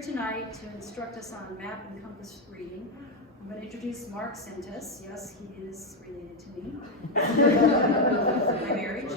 here tonight to instruct us on map and compass reading. I'm going to introduce Mark Szentes. Yes, he is related to me. My marriage.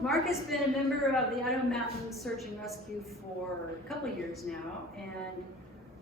Mark has been a member of the Idaho Mountain Search and Rescue for a couple of years now, and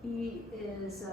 he is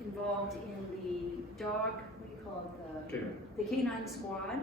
involved in the dog, what do you call it, the Canine Squad.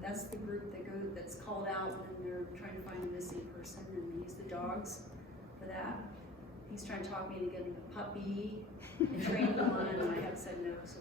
That's the group that's called out when they're trying to find a missing person, and they use the dogs for that. He's trying to talk me into getting a puppy and training him on it, and I have said no so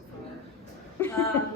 far.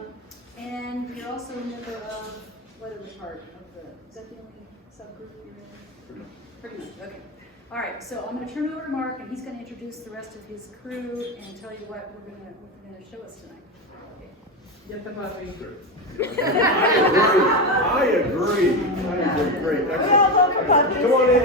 And you're also a member of, what other part of the, is that the only subgroup you're in? Pretty much, okay. All right, so I'm going to turn it over to Mark, and he's going to introduce the rest of his crew and tell you what we're going to show us tonight. Okay. Get the puppy. I agree. Great. We all love the puppies. Come on in.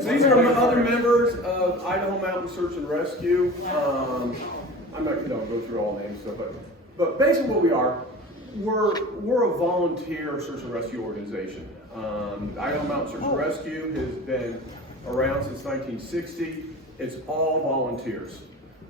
So these are other members of Idaho Mountain Search and Rescue. I'm not going to go through all names, but basically what we are, we're a volunteer search and rescue organization. Idaho Mountain Search and Rescue has been around since 1960. It's all volunteers.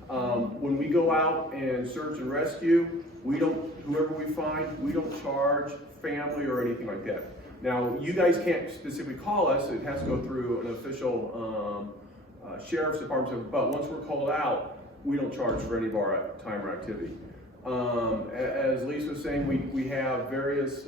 When we go out and search and rescue, whoever we find, we don't charge family or anything like that. Now, you guys can't specifically call us. It has to go through an official sheriff's department, but once we're called out, we don't charge for any of our time or activity. As Lisa was saying, we have various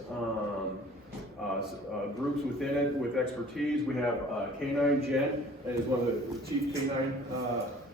groups within it with expertise. We have Canine Jen, that is one of the chief canine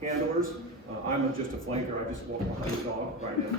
handlers. I'm just a flanker. I just walk behind the dog right now.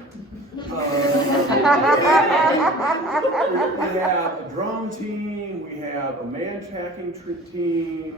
We have a drone team. We have a man tracking team.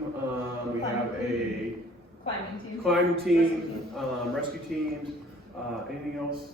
We have a climbing team, rescue teams. Anything else?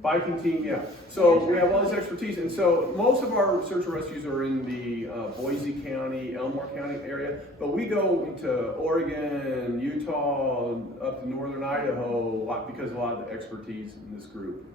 Biking team, yeah. So we have all this expertise, and so most of our search and rescues are in the Boise County, Elmore County area, but we go into Oregon, Utah, up to northern Idaho, because of a lot of the expertise in this group.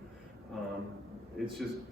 It's just a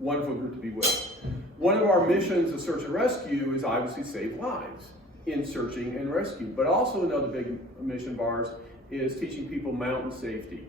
wonderful group to be with. One of our missions of search and rescue is obviously save lives in searching and rescue, but also another big mission of ours is teaching people mountain safety.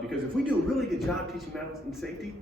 Because if we do a really good job teaching mountain safety,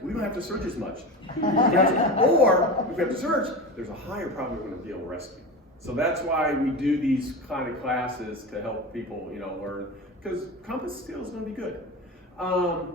we don't have to search as much. Or if we have to search, there's a higher probability we're going to be able to rescue. So that's why we do these kind of classes to help people, learn. Because compass skills is going to be good. How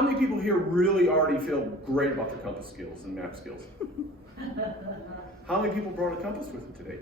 many people here really already feel great about their compass skills and map skills? How many people brought a compass with them today?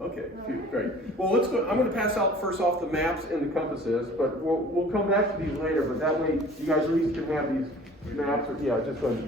Okay, great. Well, let's go. I'm going to pass out first off the maps and the compasses, but we'll come back to these later. But that way, you guys at least can have these maps. Just go ahead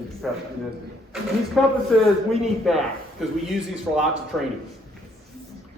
and these compasses we need back because we use these for lots of training.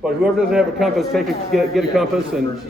But whoever doesn't have a compass, get a compass and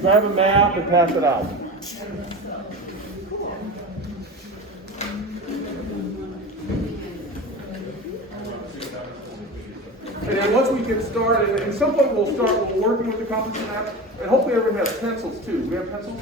grab a map and pass it out. And then once we get started, and at some point we'll start working with the compass map, and hopefully everyone has pencils too. Do we have pencils?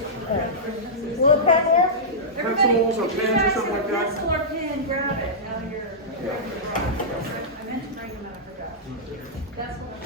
Little pen here? Pencils or pens or something like that? Pencil or pen, grab it. Now you're. I meant to bring them out, I forgot. That's what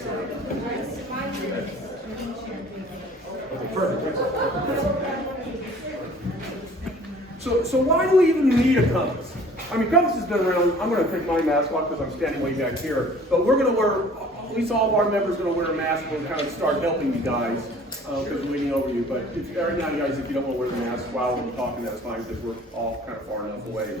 So why do we even need a compass? I mean, compass has been around. I'm going to take my mask off because I'm standing way back here. But we're going to wear, at least all of our members are going to wear a mask. We'll kind of start helping you guys because we're leaning over you. But right now, you guys, if you don't want to wear the mask while we're talking, that's fine because we're all kind of far enough away.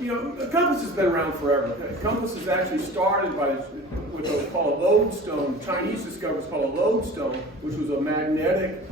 The compass has been around forever. The compass is actually started with what's called a lodestone. The Chinese discovered what's called a lodestone, which was a magnetic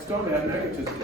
stone that had magnetism.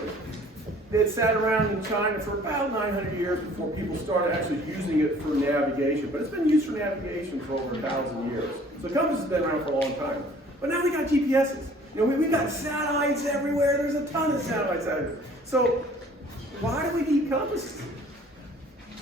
It sat around in China for about 900 years before people started actually using it for navigation. But it's been used for navigation for over 1,000 years. So the compass has been around for a long time. But now we got GPSs. We've got satellites everywhere. There's a ton of satellites out there. So why do we need compasses?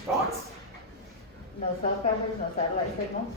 Thoughts? No cell coverage, no satellite signal?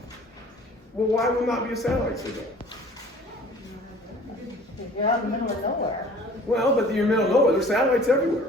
Well, why would not be a satellite signal? You're out in the middle of nowhere. Well, but you're in the middle of nowhere, there's satellites everywhere.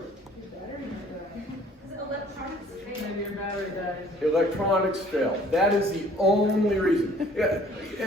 Maybe your battery dies. Electronics fail. That is the only reason. Yeah,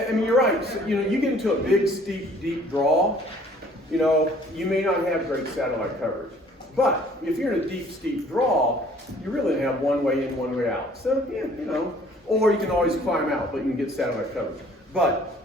I mean, you're right. So, you get into a big, steep, deep draw, you may not have great satellite coverage. But if you're in a deep, steep draw, you really have one way in, one way out. So, yeah, or you can always climb out, but you can get satellite coverage. But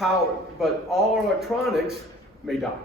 all electronics may die.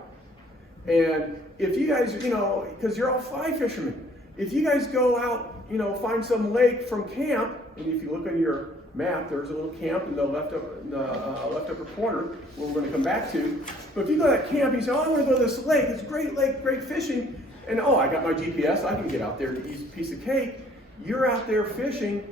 And if you guys, because you're all fly fishermen, if you guys go out, find some lake from camp, and if you look on your map, there's a little camp in the left upper corner where we're going to come back to. But if you go to that camp and you say, oh, I want to go to this lake, it's a great lake, great fishing, and oh, I got my GPS, I can get out there to eat a piece of cake. You're out there fishing,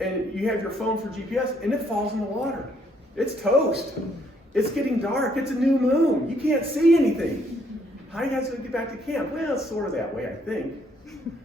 and you have your phone for GPS, and it falls in the water. It's toast. It's getting dark. It's a new moon. You can't see anything. How are you guys going to get back to camp? Well, it's sort of that way, I think.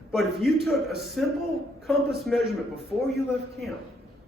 But if you took a simple compass measurement before you left camp,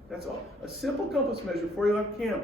that's all. A simple compass measure before you left camp,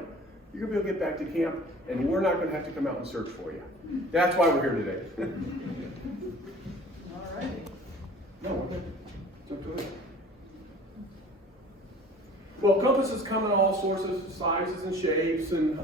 you're going to be able to get back to camp, and we're not going to have to come out and search for you. That's why we're here today. All righty. No, we're good. Jump to it. Well, compasses come in all sorts of sizes and shapes, and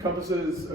compasses,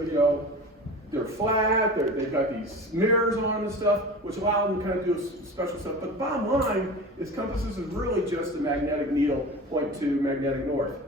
they're flat, they've got these mirrors on them and stuff, which allow them to kind of do special stuff. But the bottom line is compasses is really just a magnetic needle pointing to magnetic north.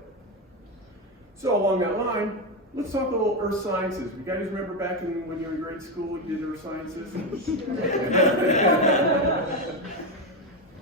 So along that line, let's talk a little earth sciences. You guys remember back when you were in grade school, you did earth sciences?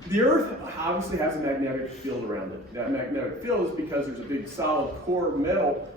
The Earth obviously has a magnetic field around it. That magnetic field is because there's a big solid core of metal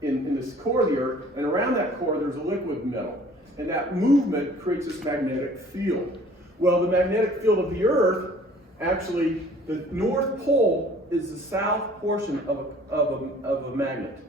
in this core of the Earth, and around that core there's a liquid metal. And that movement creates this magnetic field. Well, the magnetic field of the Earth, actually, the North Pole is the south portion of a magnet.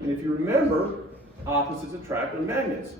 And if you remember, opposites attract on magnets.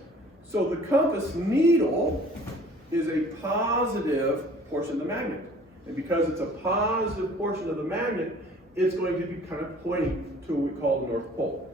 So the compass needle is a positive portion of the magnet. And because it's a positive portion of the magnet, it's going to be kind of pointing to what we call the North Pole.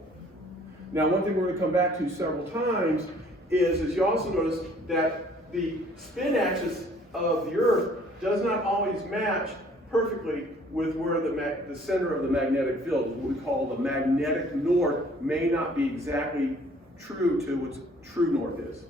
Now, one thing we're going to come back to several times is you also notice that the spin axis of the Earth does not always match perfectly with where the center of the magnetic field, what we call the magnetic north, may not be exactly true to what true north is.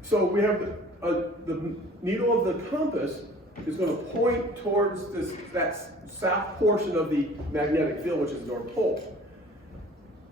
So we have the needle of the compass is going to point towards that south portion of the magnetic field, which is the North Pole.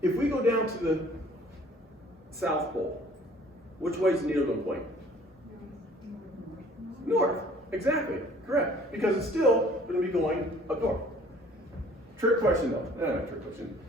If we go down to the South Pole, which way is the needle going to point? North. Exactly. Correct. Because it's still going to be going up north. Trick question though. Not trick question.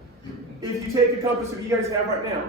If you take a compass that you guys have right now,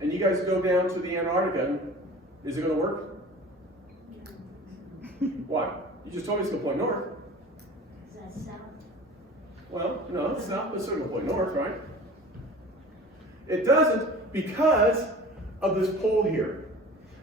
and you guys go down to the Antarctica, is it going to work? Why? You just told me it's going to point north. Is that south? Well, no, it's not. It's going to point north, right? It doesn't because of this pole here.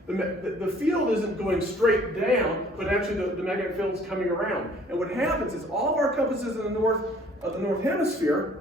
The field isn't going straight down, but actually the magnetic field is coming around. And what happens is all of our compasses in the north hemisphere,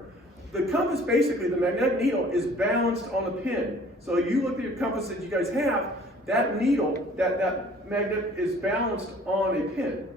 the compass, basically, the magnetic needle is balanced on a pin. So you look at your compass that you guys have, that needle, that magnet is balanced on a pin.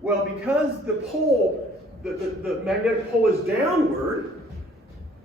Well, because the pole, the magnetic pole is downward,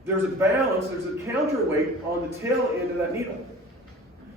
there's a balance, there's a counterweight on the tail end of that needle.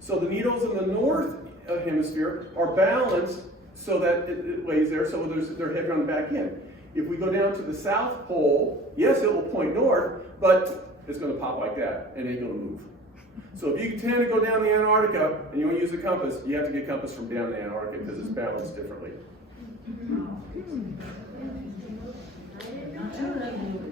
So the needles in the north hemisphere are balanced so that it lays there, so they're headed around the back end. If we go down to the south pole, yes, it will point north, but it's going to pop like that and it ain't going to move. So if you tend to go down the Antarctica and you want to use a compass, you have to get a compass from down the Antarctica because it's balanced differently.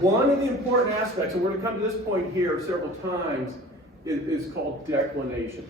One of the important aspects, and we're going to come to this point here several times, is called declination.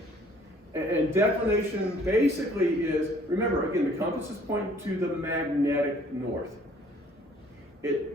And declination basically is, remember, again, the compass is pointing to the magnetic north.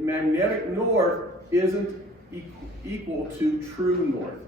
Magnetic north isn't equal to true north.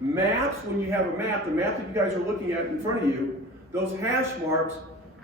Maps, when you have a map, the map that you guys are looking at in front of you, Those hash marks,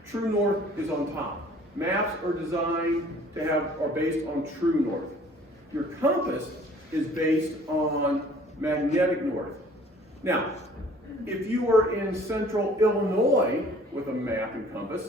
true north is on top. Maps are designed to are based on true north. Your compass is based on magnetic north. Now, if you were in central Illinois with a map and compass,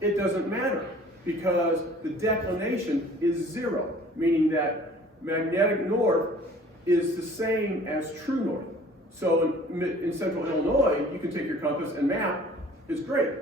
it doesn't matter because the declination is 0, meaning that magnetic north is the same as true north. So in central Illinois, you can take your compass and map, it's great.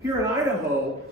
Here in Idaho,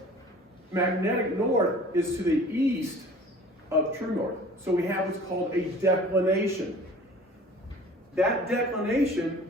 magnetic north is to the east of true north. So we have what's called a declination. That declination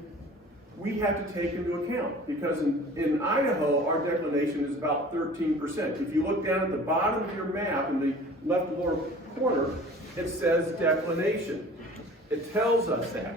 we have to take into account because in Idaho, our declination is about 13%. If you look down at the bottom of your map in the left lower corner, it says declination. It tells us that.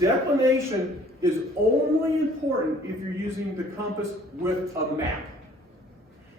Declination is only important if you're using the compass with a map.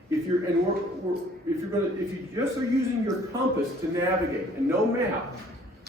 If you just are using your compass to navigate and no map,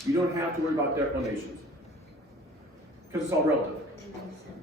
you don't have to worry about declinations because it's all relative.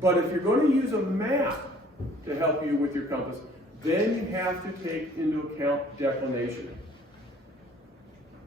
But if you're going to use a map to help you with your compass, then you have to take into account declination.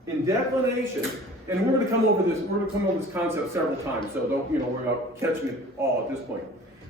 In declination, and we're going to come over this concept several times, so don't worry about catching it all at this point.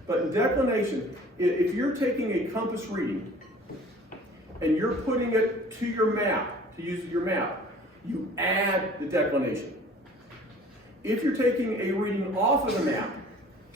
But in declination, if you're taking a compass reading and you're putting it to your map, to use your map, you add the declination. If you're taking a reading off of the map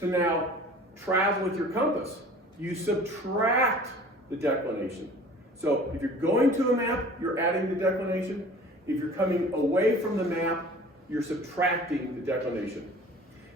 to now travel with your compass, you subtract the declination. So if you're going to a map, you're adding the declination. If you're coming away from the map, you're subtracting the declination.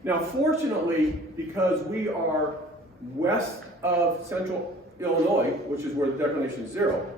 Now, fortunately, because we are west of central Illinois, which is where the declination is 0,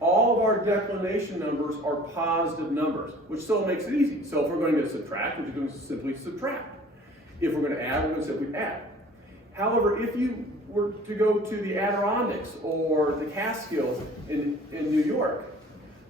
all of our declination numbers are positive numbers, which still makes it easy. So if we're going to subtract, we're just going to simply subtract. If we're going to add, we're going to simply add. However, if you were to go to the Adirondacks or the Catskills in New York,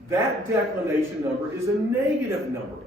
that declination number is a negative number.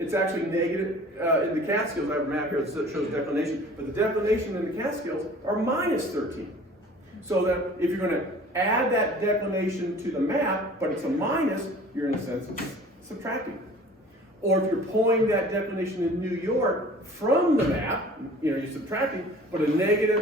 It's actually negative. In the Catskills, I have a map here that shows declination, but the declination in the Catskills are minus 13. So that if you're going to add that declination to the map, but it's a minus, you're in a sense subtracting. Or if you're pulling that declination in New York from the map, you're subtracting, but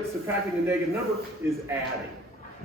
subtracting a negative number is adding.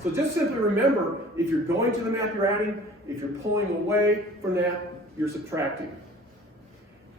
So just simply remember, if you're going to the map, you're adding. If you're pulling away from that, you're subtracting.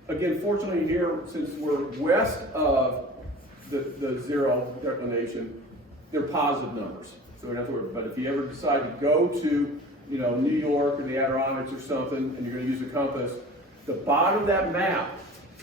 Again, fortunately here, since we're west of the 0 declination, they're positive numbers. So we don't have to worry. But if you ever decide to go to New York or the Adirondacks or something, and you're going to use a compass, the bottom of that map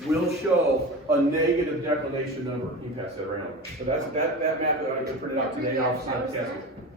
will show a negative declination number. You can pass that around. So that's that map that I printed out today.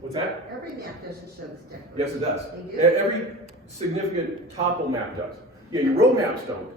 What's that? Every map doesn't show this declination. Yes, it does. They do? Every significant topo map does. Yeah, your road maps don't.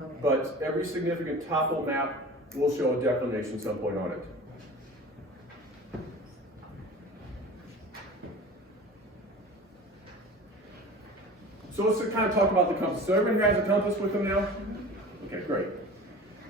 Okay. But every significant topo map will show a declination some point on it. So let's kind of talk about the compass. So everyone has a compass with them now? Okay, great.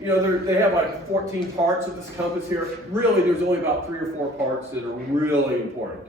They have like 14 parts of this compass here. Really, there's only about 3 or 4 parts that are really important.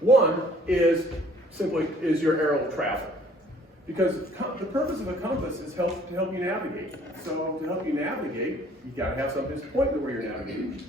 One is your arrow of travel. Because the purpose of a compass is to help you navigate. So to help you navigate, you've got to have something that's pointing to where you're navigating.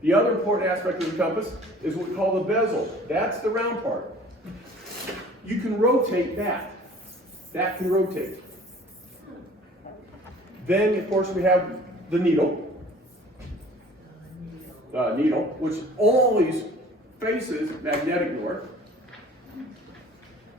The other important aspect of the compass is what we call the bezel. That's the round part. You can rotate that. That can rotate. Then, of course, we have the needle. Which always faces magnetic north.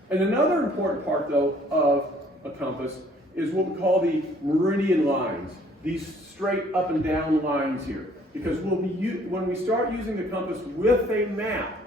And another important part, though, of a compass is what we call the meridian lines. These straight up and down lines here. Because when we start using the compass with a map,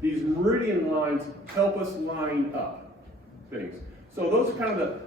these meridian lines help us line up things. So those are kind of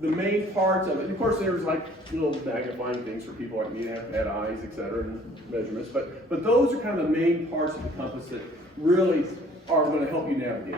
the main parts of it. And of course, there's like little magnifying things for people like me that have eyes, etc., and measurements. But those are kind of the main parts of the compass that really are going to help you navigate.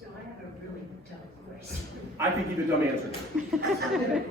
So I have a really dumb question. I can give you a dumb answer. The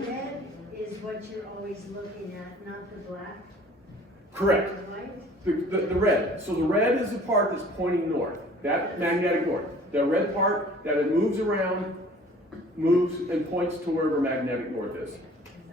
red is what you're always looking at, not the black? Correct. The red. So the red is the part that's pointing north. That magnetic north. The red part that it moves around, moves and points to wherever magnetic north is.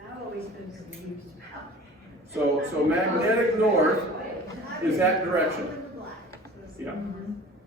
I've always been confused about. So magnetic north is that direction. Yeah.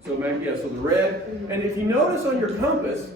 So so the red, and if you notice on your compass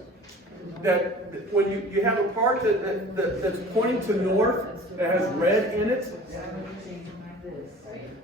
that when you have a part that's pointing to north that has red in it,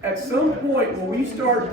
at some point when we start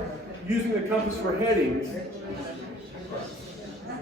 using the compass for headings,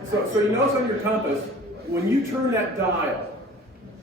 so you notice on your compass, when you turn that dial,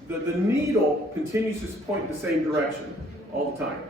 the needle continues to point in the same direction all the time.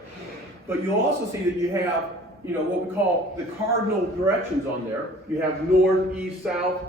But you'll also see that you have, what we call the cardinal directions on there. You have north, east, south,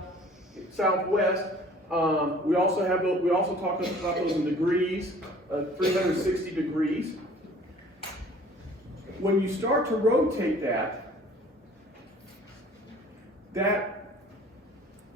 southwest. We also talk about those in degrees, 360 degrees. When you start to rotate that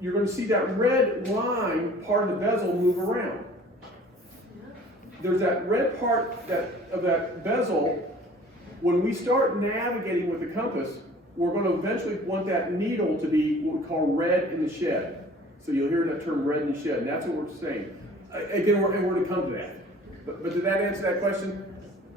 you're going to see that red line part of the bezel move around. There's that red part of that bezel. When we start navigating with the compass, we're going to eventually want that needle to be what we call red in the shed. So you'll hear that term red in the shed, and that's what we're saying. Again, we're going to come to that. But did that answer that question?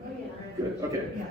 Oh, yeah. Good, okay.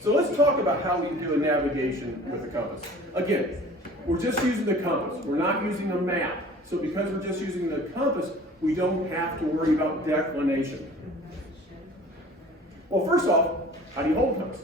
So let's talk about how we do a navigation with the compass. Again, we're just using the compass. We're not using a map. So because we're just using the compass, we don't have to worry about declination. Well, first off, how do you hold a compass?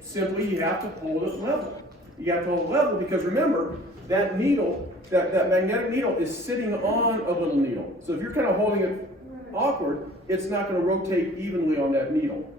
Simply, you have to hold it level. You have to hold it level because remember, that needle, that magnetic needle is sitting on a little needle. So if you're kind of holding it awkward, it's not going to rotate evenly on that needle.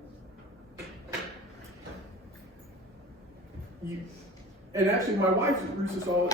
And actually, my wife used to saw,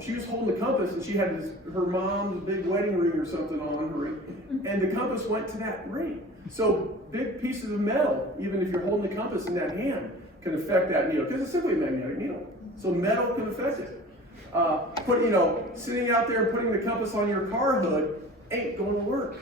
she was holding the compass and she had her mom's big wedding ring or something on her ring, and the compass went to that ring. So big pieces of metal, even if you're holding the compass in that hand, can affect that needle because it's simply a magnetic needle. So metal can affect it. Sitting out there and putting the compass on your car hood ain't going to work.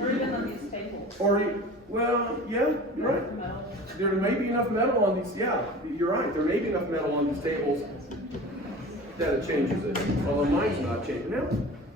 Or even on these tables. Well, yeah, you're right. There may be enough metal on these, yeah, you're right. There may be enough metal on these tables that it changes it. Although mine's not changing. No,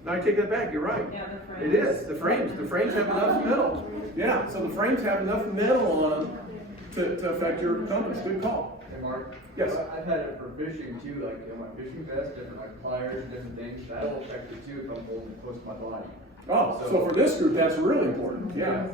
I take that back, you're right. Yeah, the frames. It is, the frames have enough metal. Yeah, so the frames have enough metal on them to affect your compass. Good call. Hey Mark? Yes. I've had it for fishing too, like my fishing vest, different like pliers, different things. That'll affect it too if I'm holding it close to my body. Oh, so for this group, that's really important. Yeah.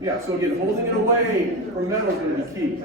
Yeah, so again, holding it away from metal is going to be key.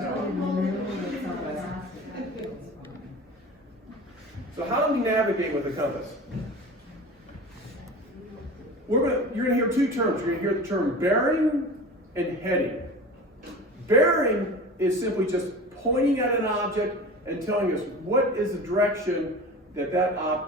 So how do we navigate with a compass? You're going to hear two terms. You're going to hear the term bearing and heading. Bearing is simply just pointing at an object and telling us what is the direction that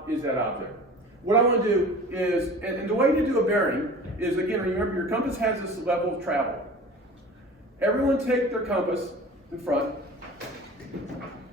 is that object. What I want to do is, and the way to do a bearing is, again, remember your compass has this level of travel. Everyone take their compass in front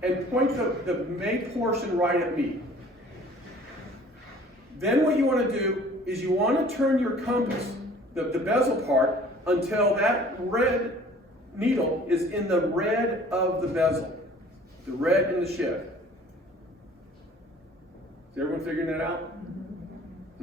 and point the main portion right at me. Then what you want to do is you want to turn your compass, the bezel part, until that red needle is in the red of the bezel, the red in the shed. Is everyone figuring that out?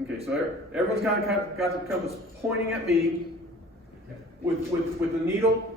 Okay, so everyone's got the compass pointing at me with the needle,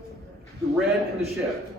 the red in the shed.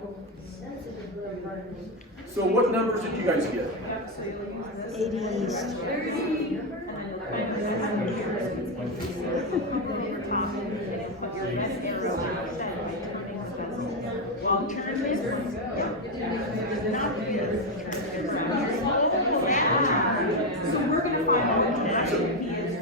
So what numbers did you guys get? 80 east.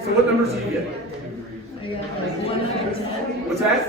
So what numbers did you get? What's that?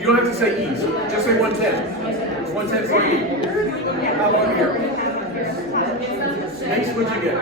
You don't have to say east. Just say 110. 110 for you. How about over here? Mace, what'd you get?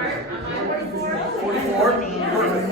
44? Perfect.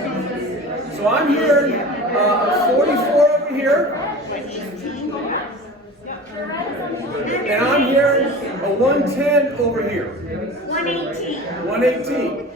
So I'm here, 44 over here. And I'm here, a 110 over here. 118. 118.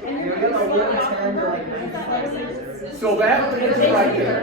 So that is right there.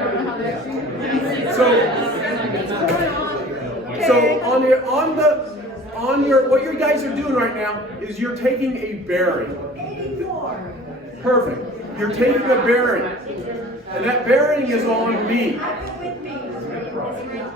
So on your what you guys are doing right now is you're taking a bearing. 84. Perfect. You're taking a bearing. And that bearing is on me.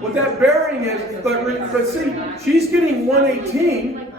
What that bearing is, but see, she's getting 118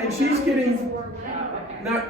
and she's getting not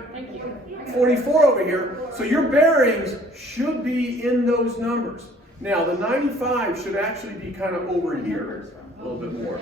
44 over here. So your bearings should be in those numbers. Now the 95 should actually be kind of over here a little bit more.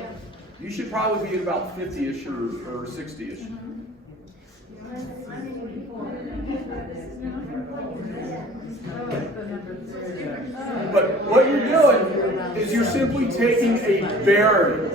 You should probably be at about 50-ish or 60-ish. But what you're doing is you're simply taking a bearing.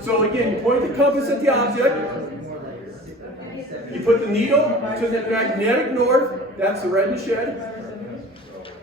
So again, you point the compass at the object. You put the needle to the magnetic north. That's the red in the shed.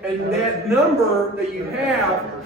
And that number that you have,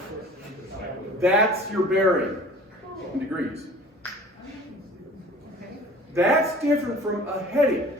that's your bearing in degrees. That's different from a heading.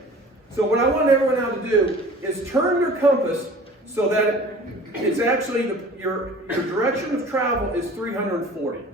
So what I want everyone now to do is turn your compass so that it's actually your direction of travel is 340.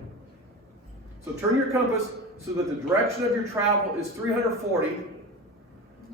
So turn your compass so that the direction of your travel is 340.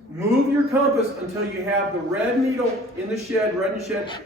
Move your compass until you have the red needle in the shed,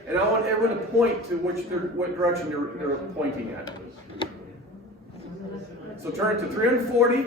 and I want everyone to point to what direction they're pointing at. So turn it to 340.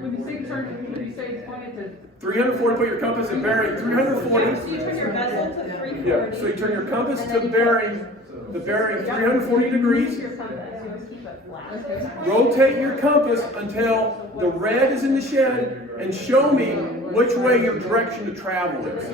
When you say turn, when you say point it to. 340, put your compass and bearing 340. So you turn your bezel to 340. Yeah, so you turn your compass to bearing 340 degrees. Your compass, you always keep it flat. Rotate your compass until the red is in the shed and show me which way your direction to travel is.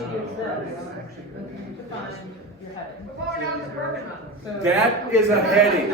That is a heading.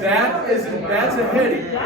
That's a heading.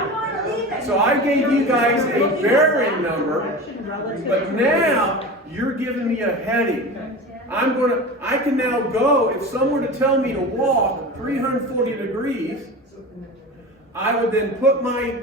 So I gave you guys a bearing number, but now you're giving me a heading. I can now go, if someone were to tell me to walk 340 degrees, I would then put my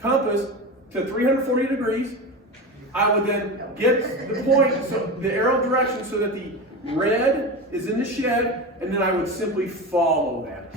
compass to 340 degrees. I would then get the point, so the arrow direction, so that the red is in the shed, and then I would simply follow that.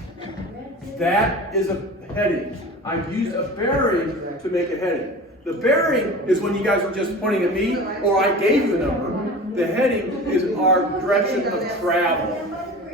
That is a heading. I've used a bearing to make a heading. The bearing is when you guys were just pointing at me, or I gave you a number. The heading is our direction of travel.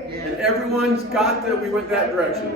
And everyone's got that we went that direction.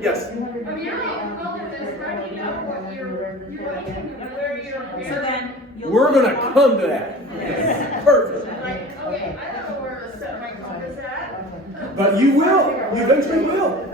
Yes? When you're on this, how do you know what you're where you're. So then you'll. We're going to come to that. Perfect. Like, okay, I don't know where to set my compass at. But you will. You eventually will.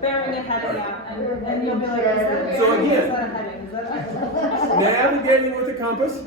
Bearing ahead of that, and you'll be like, So again, is that a heading? Is that a heading? navigating with the compass.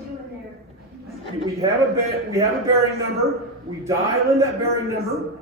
We have a bearing number. We dial in that bearing number.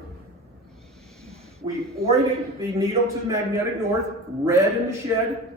We orient the needle to the magnetic north, red in the shed.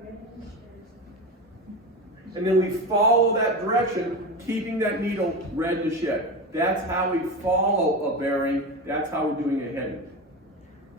And then we follow that direction, keeping that needle red in the shed. That's how we follow a bearing. That's how we're doing a heading.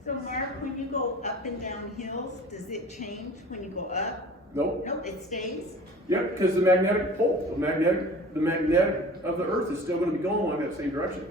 So Mark, when you go up and down hills, does it change when you go up? Nope. Nope, it stays? Yep, because the magnetic pole, the magnetic of the earth is still going to be going along that same direction.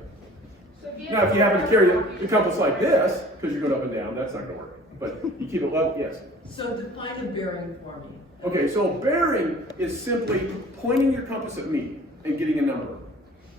So Now, if you happen to carry the compass like this, because you're going up and down, that's not going to work. But you keep it level, yes. So define a bearing for me. Okay, so a bearing is simply pointing your compass at me and getting a number.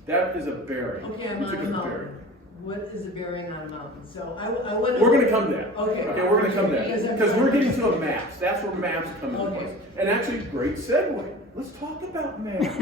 That is a bearing. Okay, I'm It's a on a good mountain. bearing. What is a bearing on a mountain? So I want We're going to come to that. Okay. Okay, we're going to come to that. Because we're getting to a maps. That's where maps come into place. And actually, great segue. Let's talk about maps.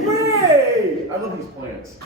Hooray! I love these plans.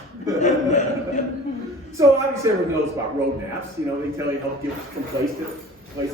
So obviously everyone knows about road maps. You know, they tell you how to get from place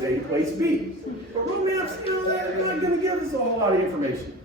A to place B. But road maps, you know, they're not going to give us a whole lot of information.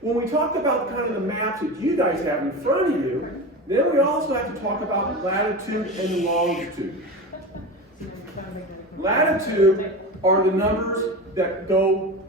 When we talk about kind of the maps that you guys have in front of you, then we also have to talk about latitude and longitude. Latitude are the numbers that go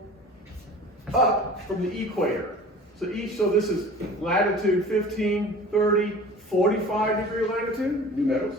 up from the equator. So this is latitude 15, 30, 45 degree latitude, New Meadows,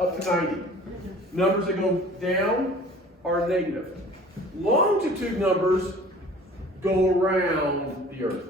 up to 90. Numbers that go down are negative. Longitude numbers go around the earth.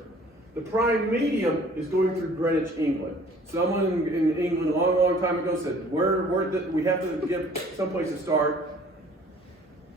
The prime medium is going through Greenwich, England. Someone in England a long, long time ago said, we have to give someplace to start.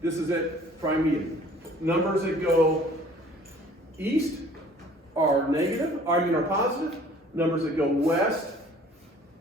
This is it, prime medium. Numbers that go east are negative, are positive. Numbers that go west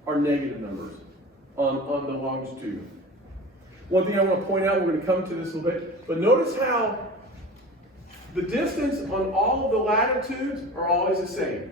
are negative numbers on the longitude. One thing I want to point out, we're going to come to this a little bit, but notice how the distance on all of the latitudes are always the same.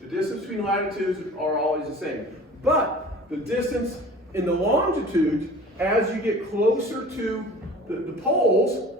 The distance between latitudes are always the same. But the distance in the longitudes, as you get closer to the poles,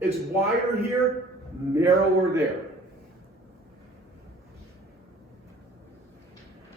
it's wider here, narrower there.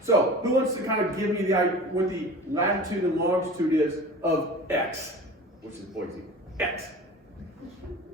So, who wants to kind of give me what the latitude and longitude is of X, which is Boise? X.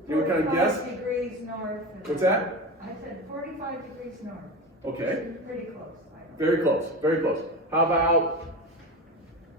Anyone kind of guess? 45 degrees north. What's that? I said 45 degrees north. Okay. Pretty close. Very close, very close. How about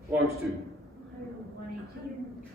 longitude? 118,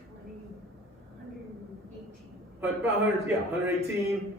118. About 100, yeah, 118.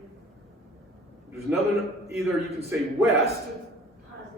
There's another, either you can say west,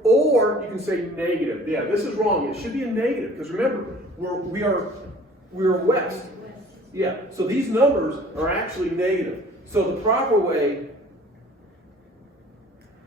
or you can say negative. Yeah, this is wrong. It should be a negative, because remember, we are west. Yeah, so these numbers are actually negative. So the proper way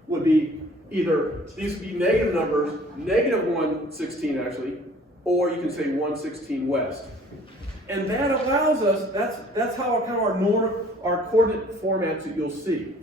would be either, these would be negative numbers, negative 116 actually, or you can say 116 west. And that allows us, that's how kind of our coordinate formats that you'll see.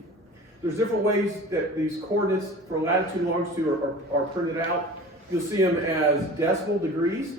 There's different ways that these coordinates for latitude and longitude are printed out. You'll see them as decimal degrees.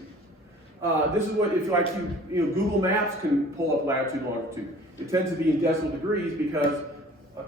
This is what, if you like, Google Maps can pull up latitude and longitude. It tends to be in decimal degrees because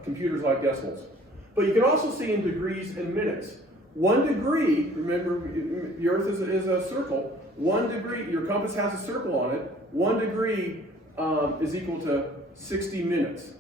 computers like decimals. But you can also see in degrees and minutes. 1 degree, remember, the Earth is a circle. 1 degree, your compass has a circle on it. 1 degree is equal to 60 minutes.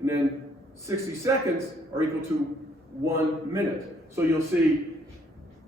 And then 60 seconds are equal to 1 minute. So you'll see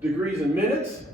degrees and minutes,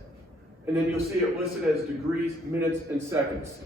and then you'll see it listed as degrees, minutes, and seconds.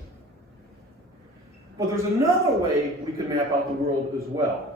But there's another way we can map out the world as well.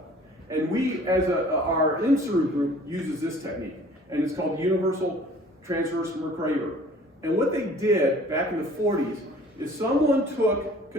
And we, as our IMSARU group, uses this technique. And it's called Universal Transverse Mercator. And what they did back in the 40s is someone took,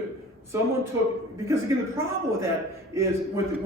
because again, the problem with that is, with the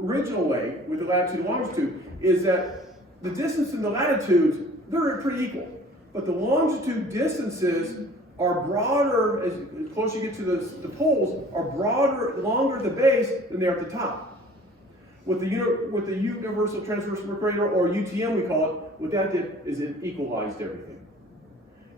original way, with the latitude and longitude, is that the distance in the latitudes, they're pretty equal. But the longitude distances are broader, as close you get to the poles, are broader, longer at the base than they are at the top. With the Universal Transverse Mercator, or UTM we call it, what that did is it equalized everything.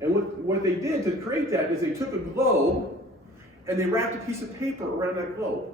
And what they did to create that is they took a globe and they wrapped a piece of paper around that globe.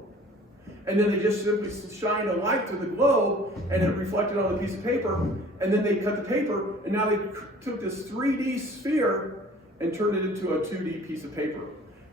And then they just simply shined a light through the globe and it reflected on the piece of paper. And then they cut the paper, and now they took this 3D sphere and turned it into a 2D piece of paper.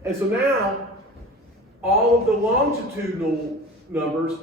And so now all of the longitudinal numbers,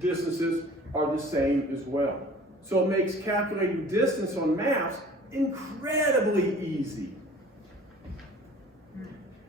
distances, are the same as well. So it makes calculating distance on maps incredibly easy.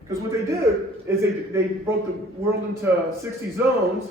Because what they did is they broke the world into 60 zones.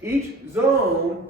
Each zone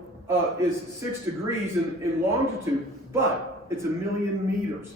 is 6 degrees in longitude, but it's 1,000,000 meters.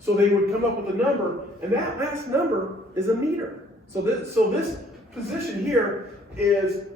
So they would come up with a number, and that last number is a meter. So this position here is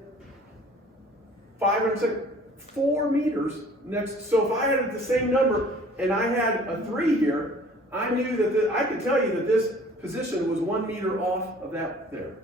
4 meters next. So if I had the same number and I had a 3 here, I knew that I could tell you that this position was 1 meter off of that there.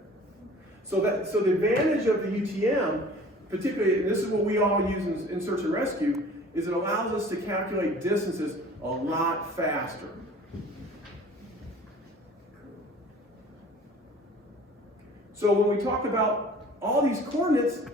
So the advantage of the UTM, particularly, and this is what we all use in search and rescue, is it allows us to calculate distances a lot faster. So when we talk about all these coordinates,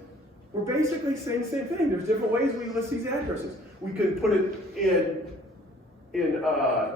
we're basically saying the same thing. There's different ways we list these addresses. We could put it in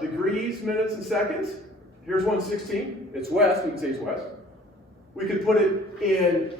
degrees, minutes, and seconds. Here's 116. It's west. We can say it's west. We could put it in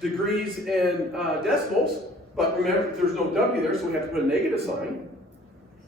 degrees and decimals, but remember, there's no W there, so we have to put a negative sign.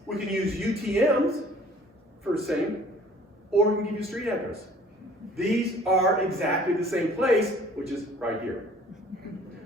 We can use UTMs for the same, or we can give you a street address. These are exactly the same place, which is right here.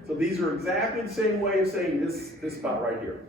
So these are exactly the same way of saying this spot right here.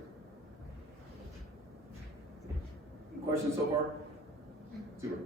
questions so far? Super.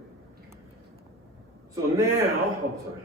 So now, oh, sorry.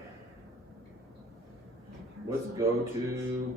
Let's go to,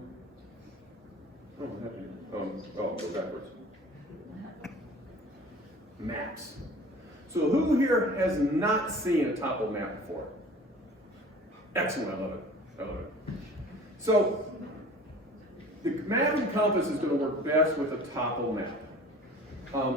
oh, what happened? Go backwards. Maps. So who here has not seen a topo map before? Excellent, I love it. I love it. So the map and compass is going to work best with a topo map.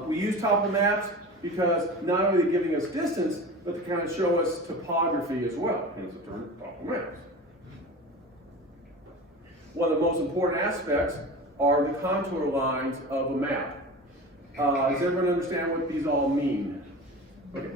We use topo maps because not only are they giving us distance, but they kind of show us topography as well. Hence the term topo maps. One of the most important aspects are the contour lines of a map. Does everyone understand what these all mean? Okay.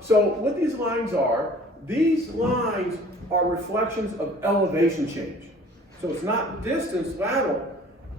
So what these lines are reflections of elevation change. So it's not distance lateral,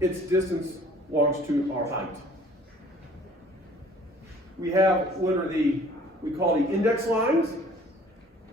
it's distance longitude or height. We have what are we call the index lines.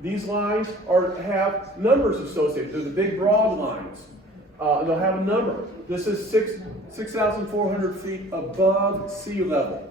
These lines have numbers associated. They're the big broad lines. And they'll have a number. This is 6,400 feet above sea level.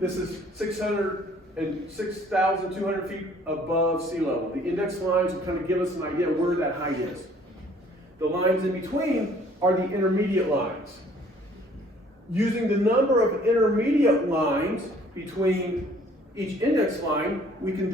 This is 6,200 feet above sea level. The index lines will kind of give us an idea of where that height is. The lines in between are the intermediate lines. Using the number of intermediate lines between each index line, we can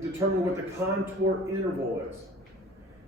determine what the contour interval is.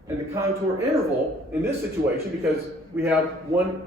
And the contour interval in this situation, because we have one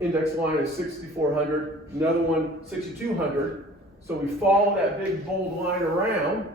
index line is 6,400, another one 6,200, so we follow that big bold line around.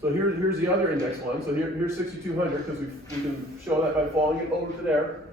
So here's the other index line. So here's 6,200 because we can show that by following it over to there.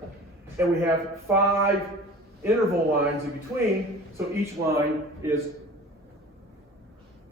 And we have 5 interval lines in between. So each line is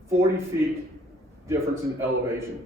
40 feet difference in elevation.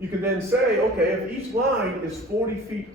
You can then say, okay, if each line is 40 feet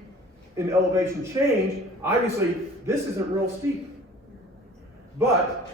in elevation change, obviously this isn't real steep. But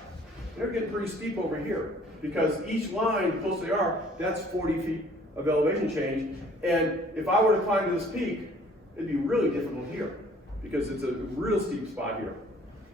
they're getting pretty steep over here because each line, the closer they are, that's 40 feet of elevation change. And if I were to climb to this peak, it'd be really difficult here because it's a real steep spot here.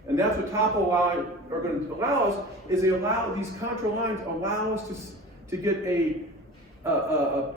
And that's what topo lines are going to allow us, is these contour lines allow us to get a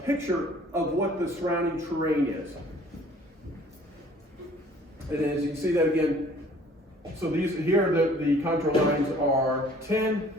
picture of what the surrounding terrain is. And then as you can see that again, so these here, the contour lines are 10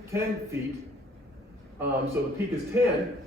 feet. So the peak is 10,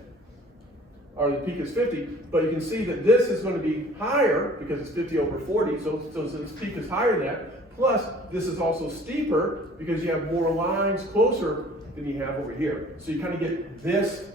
or the peak is 50, but you can see that this is going to be higher because it's 50 over 40, so this peak is higher than that. Plus, this is also steeper because you have more lines closer than you have over here. So you kind of get this,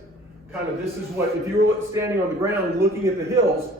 this is what, if you were standing on the ground looking at the hills,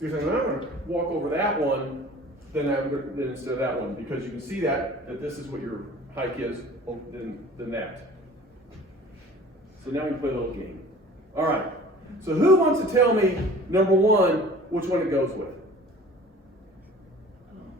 you're saying, I'm going to walk over that one than instead of that one, because you can see that this is what your hike is than that. So now we can play a little game. All right. So who wants to tell me, number one, which one it goes with?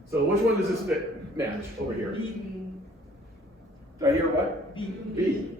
So which one does this fit match over here? B. Did I hear what? B. B.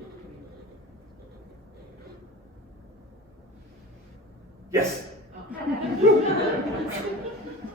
Yes.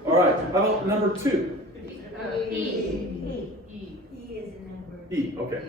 All right. How about number 2? E. E. Okay.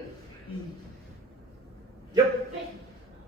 Yep.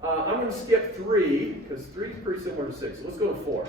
I'm going to skip 3 because 3 is pretty similar to 6. So let's go to 4.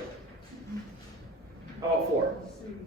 How about 4?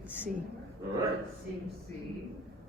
C. All right. C.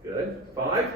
Good. 5.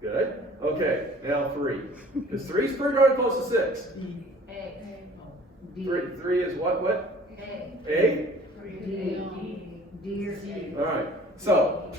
Good. Okay. Now 3. Because 3 is pretty darn close to 6. A. 3 is what? What? A. A? D or C. All right. So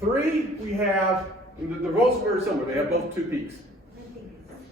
3 we have. They're both very similar. They have both 2 peaks.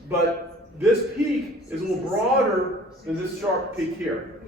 But this peak is a little broader than this sharp peak here.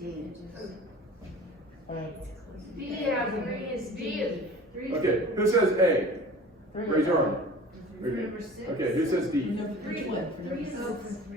B. 3 is B. Okay, who says A? Raise your arm. Number 6. Okay, who says D? Which one?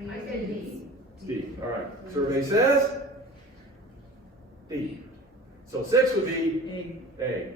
I said D. D. All right. Survey says D. So 6 would be A.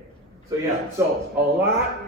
So yeah, so a lot,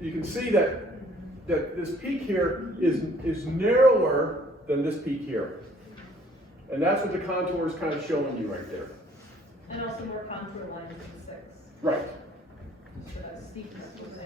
you can see that this peak here is narrower than this peak here. And that's what the contour is kind of showing you right there. And also more contour lines than 6. Right. Steeper.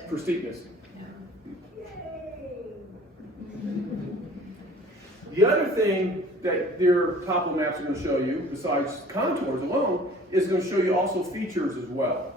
for steepness. The other thing that their topo maps are going to show you, besides contours alone, is going to show you also features as well.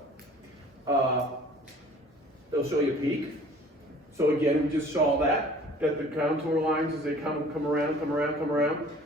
They'll show you a peak. So again, we just saw that the contour lines as they come around,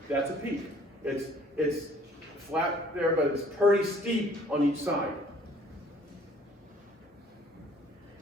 that's a peak. It's flat there, but it's pretty steep on each side.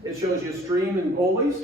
It shows you a stream and gullies.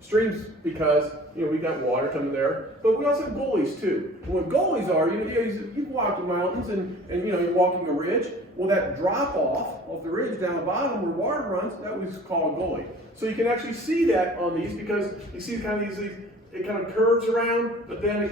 Streams because, we got water coming there, but we also have gullies too. And what gullies are, you walk the mountains and you're walking a ridge. Well, that drop off the ridge down the bottom where water runs, that was called a gully. So you can actually see that on these because you see kind of it kind of curves around, but then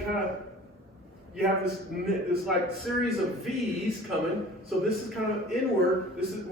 you have this like series of V's coming. So this is kind of inward. This is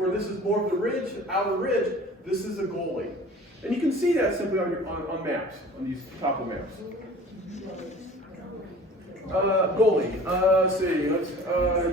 more of the ridge, outer ridge. This is a gully. And you can see that simply on maps, on these topo maps. Gully. Let's see. You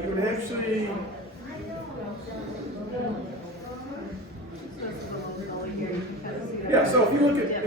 would actually. Yeah. So if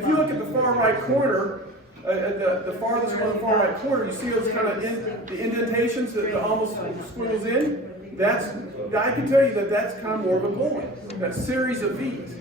you look at the far right corner, the farthest one, the far right corner, you see those kind of the indentations that almost squiggles in. I can tell you that's kind of more of a gully. That series of V's.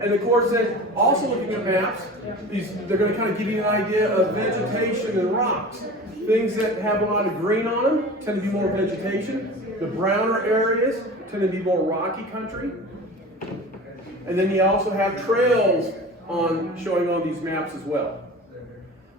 And of course, then also looking at maps, they're going to kind of give you an idea of vegetation and rocks. Things that have a lot of green on them tend to be more vegetation. The browner areas tend to be more rocky country. And then you also have trails showing on these maps as well.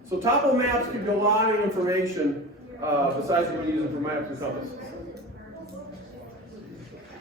So topo maps give you a lot of information besides what you're using for maps and compasses.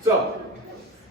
So.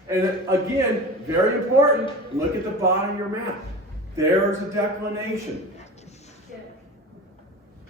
And again, very important, look at the bottom of your map. There's a declination.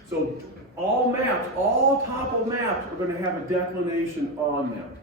So all topo maps are going to have a declination on them.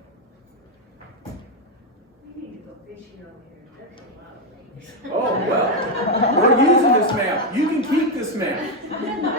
Oh, well, we're using this map. You can keep this map.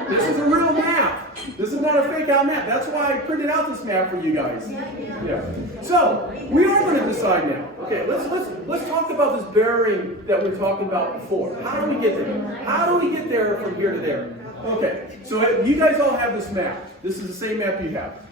This is a real map. This is not a fake out map. That's why I printed out this map for you guys. Yeah. So, we are going to decide now. Okay, let's talk about this bearing that we were talking about before. How do we get there? How do we get there from here to there? Okay, so you guys all have this map. This is the same map you have.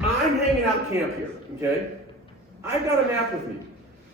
I'm hanging out camp here, okay? I've got a map with me.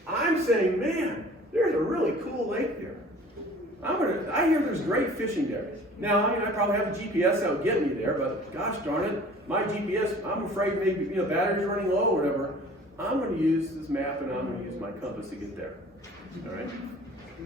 I'm saying, man, there's a really cool lake there. I hear there's great fishing there. Now, I probably have a GPS out getting me there, but gosh darn it, my GPS, I'm afraid maybe battery's running low or whatever. I'm going to use this map and I'm going to use my compass to get there. All right?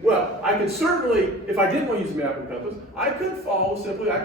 Well, I could certainly, if I didn't want to use a map and compass, I could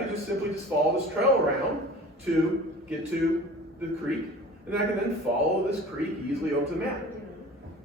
just simply follow this trail around to get to the creek, and I can then follow this creek easily over to the map.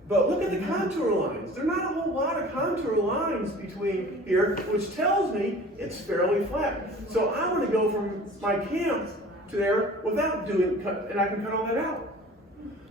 But look at the contour lines. There are not a whole lot of contour lines between here, which tells me it's fairly flat. So I want to go from my camp to there without and I can cut all that out.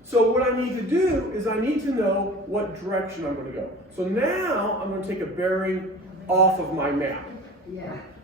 So what I need to do is I need to know what direction I'm going to go. So now I'm going to take a bearing off of my map.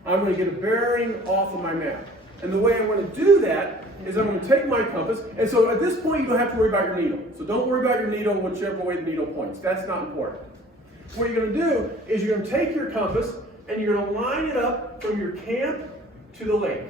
I'm going to get a bearing off of my map. And the way I want to do that is I'm going to take my compass, and so at this point you don't have to worry about your needle. So don't worry about your needle whichever way the needle points. That's not important. What you're going to do is you're going to take your compass and you're going to line it up from your camp to the lake.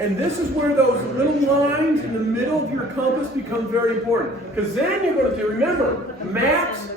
And this is where those little lines in the middle of your compass become very important. Because then you're going to remember, maps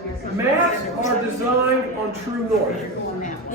are designed on true north.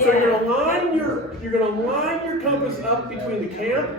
So you're going to line your compass up between the camp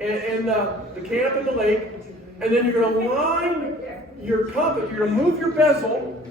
and the camp and the lake, and then you're going to line your compass. You're going to move your bezel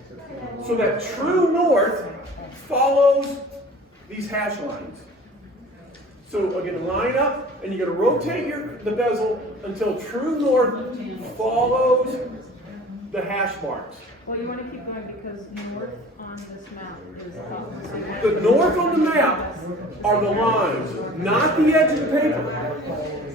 so that true north follows these hash lines. So again, line up, and you're going to rotate the bezel until true north follows the hash marks. Well, you want to keep going because north on this map is The north on the map are the lines, not the edge of the paper.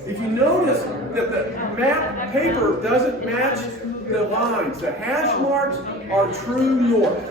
If you notice that the map paper doesn't match the lines, the hash marks are true north.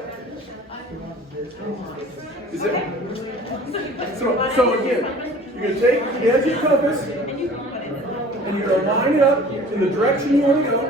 Is it? So again, You're going to take the edge of your compass and you're going to line it up in the direction you want to go.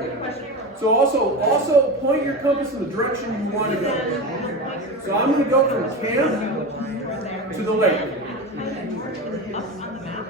So also point your compass in the direction you want to go. So I'm going to go from camp to the lake.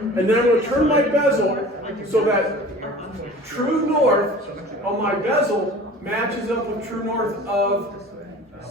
And then I'm going to turn my bezel so that true north on my bezel matches up with true north of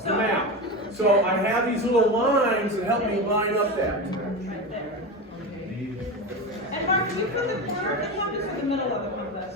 the map. So I have these little lines that help me line up that. And Mark, do we put the corner of the compass or the middle of the compass?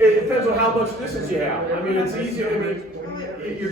It depends on how much distance you have. I mean, it's easy. I mean, you're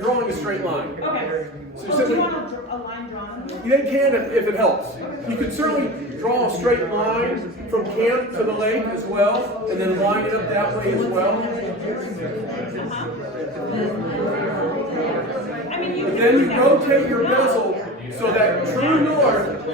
drawing a straight line. Okay. So So do you want a line drawn? you can if it helps. You can certainly draw a straight line from camp to the lake as well, and then line it up that way as well. I mean, you But can then do you that. rotate your bezel so that true north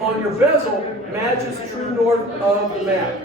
on your bezel matches true north of the map.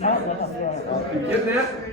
You getting that?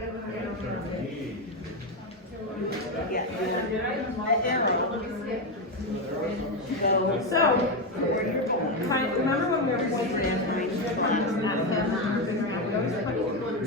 So, remember when we were pointing at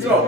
So,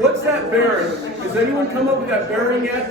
what's that bearing? Has anyone come up with that bearing yet?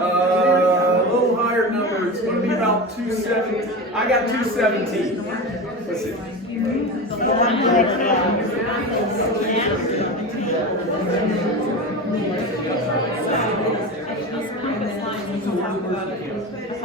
A little higher number. It's going to be about 217. I got 217. Let's see.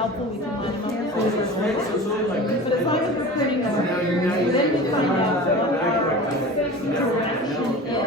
helpful, we can line them up. But as long as we're putting them, then we find out what the direction is.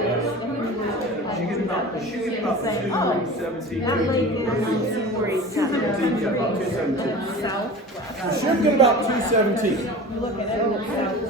She gets about 217. That lake is where it's at. South. Should get about 217.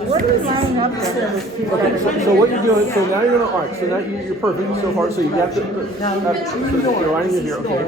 What are we lining up so Okay, so what you're doing, so now you're gonna, all right, so now you're perfect so far, so you got the, you're lining it here, okay.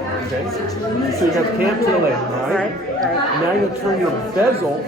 So you got the camp to the lake, all right? Now you're gonna turn your bezel,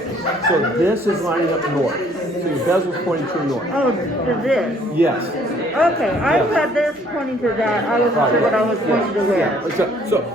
so this is lining up north. So your bezel's pointing true north. Oh, to this. Yes. Okay, I had this pointing to that. I wasn't sure what I was pointing to where.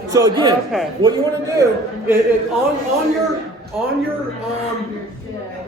So again, Okay. what you want to do is on your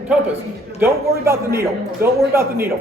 compass, don't worry about the needle. Don't worry about the needle.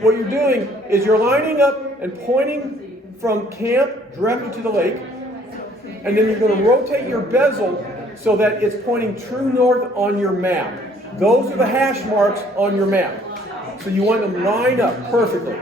What you're doing is you're lining up and pointing from camp directly to the lake, and then you're going to rotate your bezel so that it's pointing true north on your map. Those are the hash marks on your map. So you want them lined up perfectly.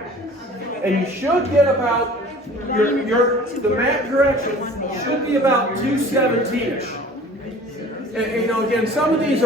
And you should get about the map direction should be about 217-ish. And you know, again, some of these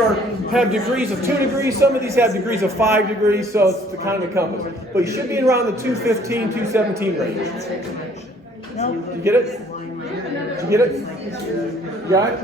have degrees of 2 degrees, some of these have degrees of 5 degrees, so it's the kind of compass. But you should be around the 215, 217 range. You get it? You get it? You got it?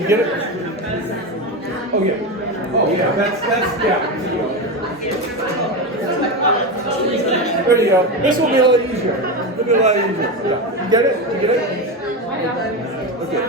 You get it? Oh yeah. Oh yeah. That's yeah. There you go. This will be a little easier. It'll be a lot easier. Yeah. You get it? You get it? Okay.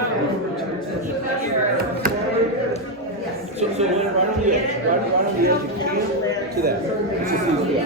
So right on the edge, right on the edge, you can to that. It's just easier.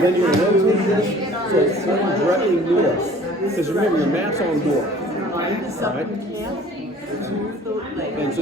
Then you're going to rotate this so it's pointing directly north. Because remember, your map's on north. Right? And so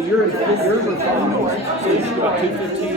you're in 5. So you should go about 215.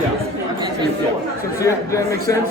Yeah. So does that make sense?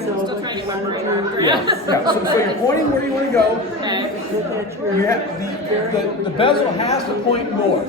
Still trying to remember. Yeah. So you're pointing where you want to go. You have the bezel has to point north.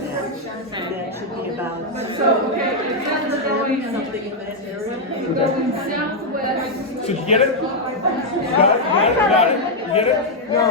So, okay, instead of going something in that area, going southwest. So you get it? You got it? You get it? No.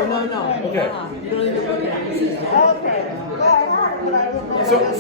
Okay.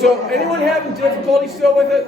So anyone having difficulty still with it?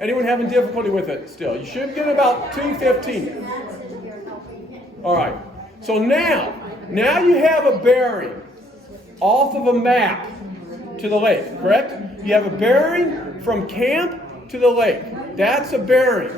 Anyone having difficulty with it still? You should get about 215. All right. So now you have a bearing off of a map to the lake, correct? You have a bearing from camp to the lake. That's a bearing.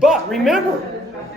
But remember,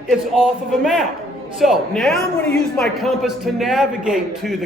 it's off of a map. So now I'm going to use my compass to navigate to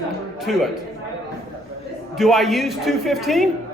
it. Do I use 215?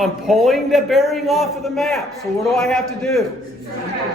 I'm pulling the bearing off of the map. So what do I have to do?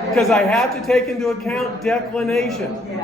Because I have to take into account declination.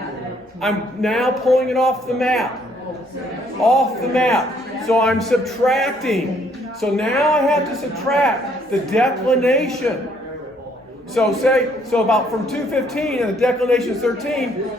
I'm now pulling it off the map. Off the map. So I'm subtracting. So now I have to subtract the declination. So about from 215 and the declination is 13,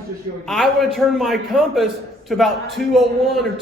I want to turn my compass to about 201 or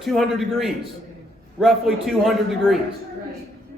200 degrees. Roughly 200 degrees.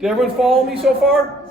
Did everyone follow me so far?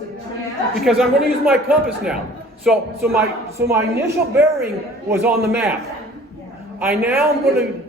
Because I'm going to use my compass now. So my initial bearing was on the map. I'm going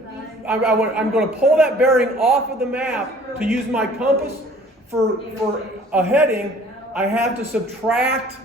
to pull that bearing off of the map to use my compass for a heading. I have to subtract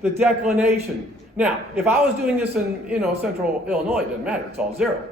the declination. Now, if I was doing this in central Illinois, it doesn't matter. It's all 0.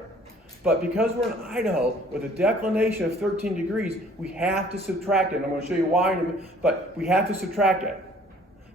But because we're in Idaho with a declination of 13 degrees, we have to subtract it. And I'm going to show you why in a minute, but we have to subtract it.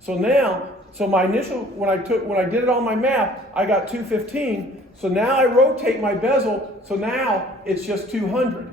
So now, my initial, when I did it on my map, I got 215. So now I rotate my bezel, so now it's just 200.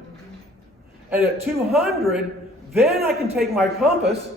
And at 200, then I can take my compass,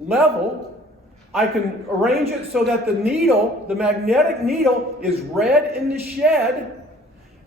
level, I can arrange it so that the needle, the magnetic needle, is red in the shed,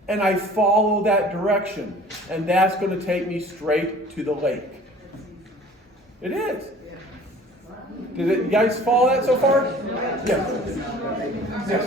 and I follow that direction. And that's going to take me straight to the lake. It is. Did you guys follow that so far? Yes. Yes.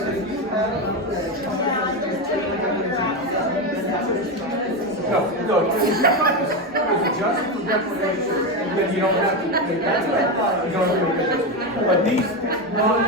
No. It's adjusted for declination, then you don't have to take that. You don't have to make it. But these don't.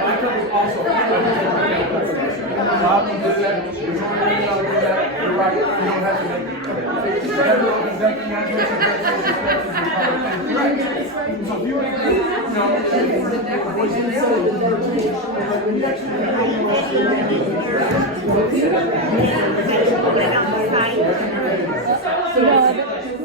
My company also. Bob, you did that. You're right. You don't have to make it. Right. So if you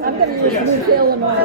I'm going to use New Illinois.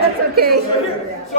That's okay. So,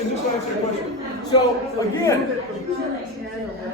and just to answer your question. So again,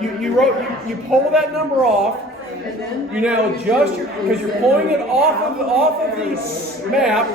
you pull that number off. You now adjust because you're pulling it off of the map.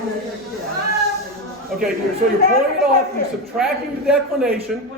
Okay, so you're pulling it off. You're subtracting the declination.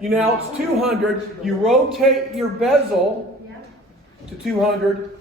Now it's 200. You rotate your bezel to 200.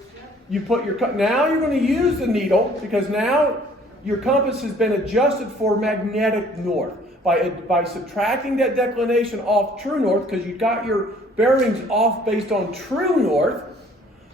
You put now you're going to use the needle because now your compass has been adjusted for magnetic north by subtracting that declination off true north because you got your bearings off based on true north.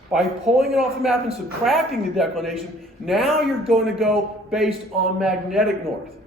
By pulling it off the map and subtracting the declination, now you're going to go based on magnetic north.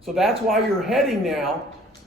So that's why your heading now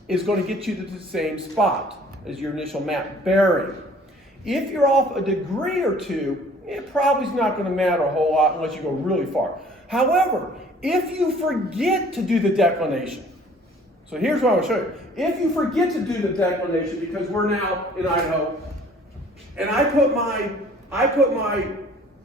is going to get you to the same spot as your initial map bearing. If you're off a degree or two, it probably is not going to matter a whole lot unless you go really far. However, if you forget to do the declination, so here's what I'll show you. If you forget to do the declination, because we're now in Idaho, and I put my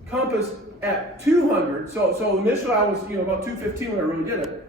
compass at 200. So initially I was about 215 when I really did it.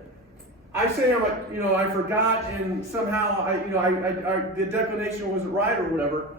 I say I forgot and somehow the declination wasn't right or whatever.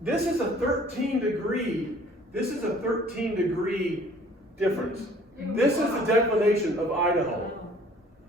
This is a 13 degree. This is a 13 degree difference. This is the declination of Idaho.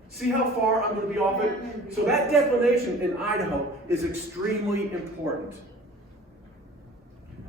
See how far I'm going to be off it? So that declination in Idaho is extremely important.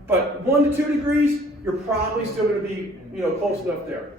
But 1 to 2 degrees, you're probably still going to be, close enough there.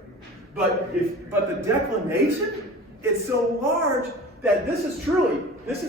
But the declination, it's so large that this is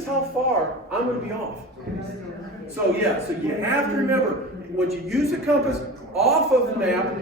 how far I'm going to be off. So you have to remember, when you use the compass off of the map,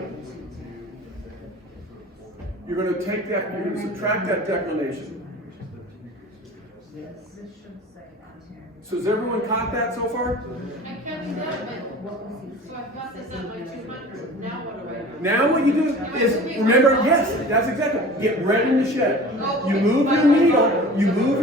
you're going to subtract that declination. So has everyone caught that so far? I kept it up, so I got this up by 200. Now what do I do? Now what you do is, remember, yes, that's exactly, get red in the shed. You move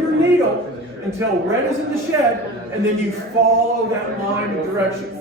your needle until red is in the shed, and then you follow that line of direction.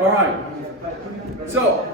All right. So,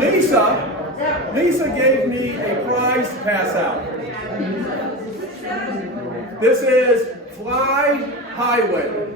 Lisa gave me a prize to pass out. This is Fly Highway.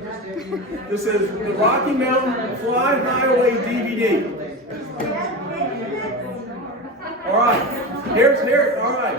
This is the Rocky Mountain Fly Highway DVD. All right, all right.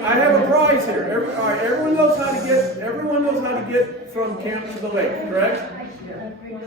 I have a prize here. All right, everyone knows how to get from camp to the lake, correct?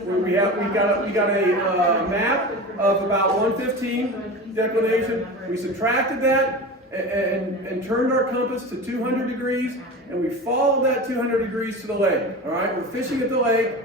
We got a map of about 115 declination. We subtracted that and turned our compass to 200 degrees, and we followed that 200 degrees to the lake. All right, we're fishing at the lake.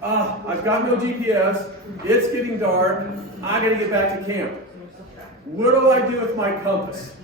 I've got no GPS. It's getting dark. I got to get back to camp. What do I do with my compass?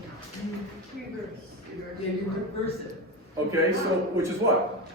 Yeah, you reverse it. Okay, so which is what?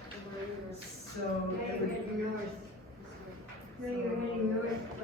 So,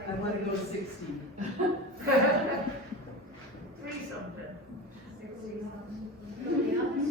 I want to go 60.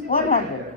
100.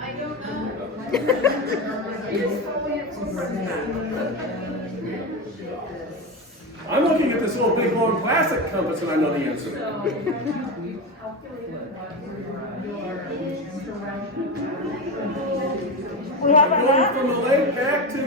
I don't know. Just follow your compass. I'm looking at this little big long plastic compass and I know the answer. We have a Going map? from the lake back to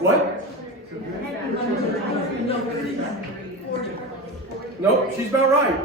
what? Nope, she's about right.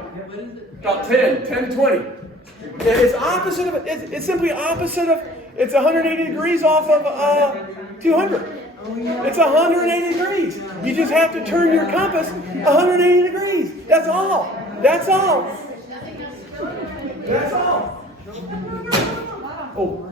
About 10 to 20. Yeah, it's opposite of it's simply opposite of, it's 180 degrees off of 200. It's 180 degrees. You just have to turn your compass 180 degrees. That's all. That's all. That's all. Oh.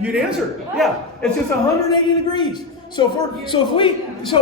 You'd answer. Yeah. It's just 180 degrees. So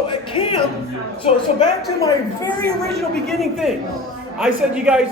at camp, so back to my very original beginning thing. I said, you guys,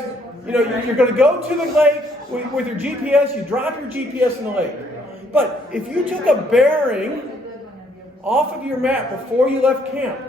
you're going to go to the lake with your GPS. You drop your GPS in the lake. But if you took a bearing off of your map before you left camp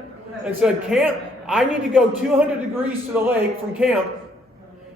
and said, camp, I need to go 200 degrees to the lake from camp,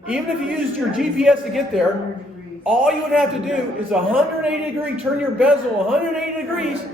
even if you used your GPS to get there, all you would have to do is 180 degree, turn your bezel 180 degrees,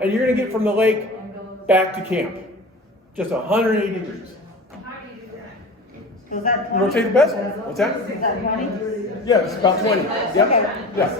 and you're going to get from the lake back to camp. Just 180 degrees. Is that 20? You rotate the bezel. What's that? Is that 20? Yeah, it's about 20. Yep. Yeah.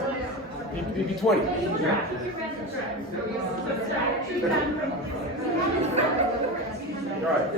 It'd be 20. All right.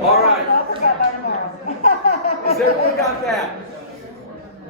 All right. Has everyone got that?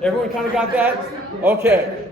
Everyone kind of got that? Okay.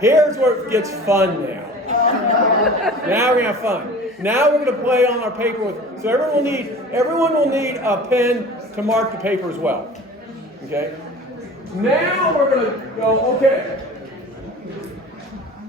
Here's where it gets fun now. Now we're gonna have fun. Now we're gonna play on our paper with. So everyone will need a pen to mark the paper as well. Okay. Now we're gonna go. Okay.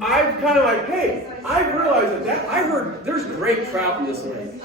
I've kind of like, hey, I've realized that I heard there's great trout in this lake.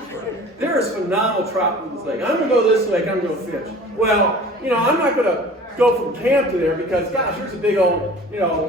There is phenomenal trout in this lake. I'm gonna go this lake. I'm gonna fish. Well, I'm not gonna go from camp to there because, gosh, there's a big old,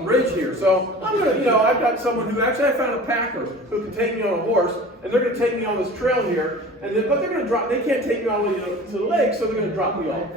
ridge here. So I'm gonna, I've got someone who actually I found a packer who can take me on a horse, and they're gonna take me on this trail here, but they're gonna drop. They can't take me all the way to the lake, so they're gonna drop me off.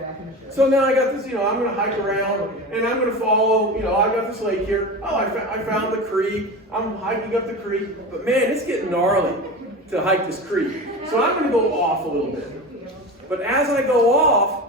So now I got this, I'm gonna hike around, and I'm gonna follow. I've got this lake here. Oh, I found the creek. I'm hiking up the creek, but man, it's getting gnarly to hike this creek. So I'm gonna go off a little bit. But as I go off,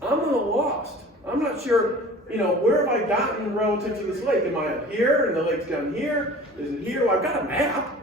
I'm a little lost. I'm not sure, where have I gotten relative to this lake? Am I up here and the lake's down here? Is it here? Well, I've got a map,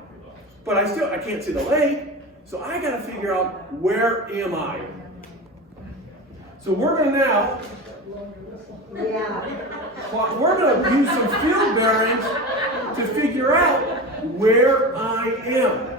but I can't see the lake. So I got to figure out, where am I? So we're going to now, we're going to use some field bearings to figure out where I am.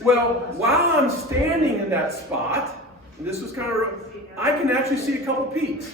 Well, while I'm standing in that spot, and this was kind of, I can actually see a couple peaks.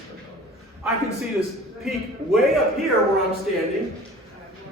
I can see this peak way up here where I'm standing,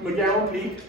McGowan Peak,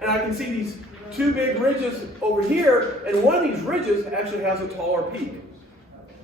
and I can see these two big ridges over here, and one of these ridges actually has a taller peak.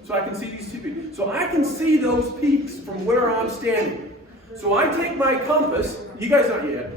So I can see these two peaks. So I can see those peaks from where I'm standing. So I take my compass, you guys not yet,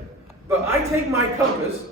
but I take my compass,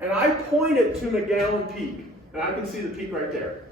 and I point it to McGowan Peak, and I can see the peak right there.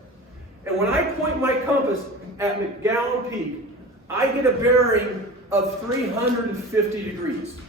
And when I point my compass at McGowan Peak, I get a bearing of 350 degrees.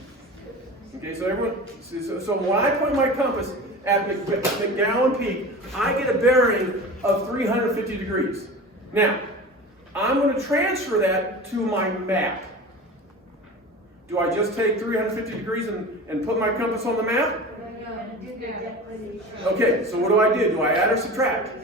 Okay, so everyone, so when I point my compass at McGowan Peak, I get a bearing of 350 degrees. Now, I'm going to transfer that to my map. Do I just take 350 degrees and put my compass on the map? Okay, so what do? Do I add or subtract?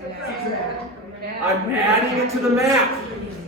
I'm adding it to the map.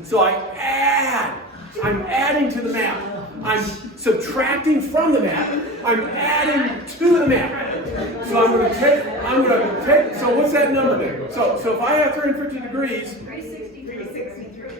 So I add. I'm adding to the map. I'm subtracting from the map. I'm adding to the map. So I'm going to take, so what's that number then? So if I have 350 degrees, 363.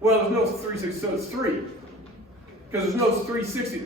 well, there's no 360, so it's 3. Because there's no 360.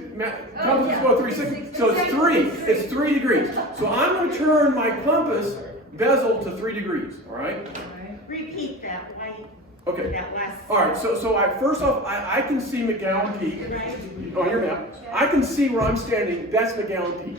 Compass is about 360. So it's 3. It's 3 degrees. So I'm going to turn my compass bezel to 3 degrees. All right? Repeat that, Okay. that last. All right. So first off, I can see McGowan Peak on your map. I can see where I'm standing. That's McGowan Peak.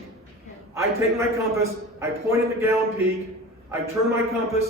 I take my compass. I point at McGowan Peak. I turn my compass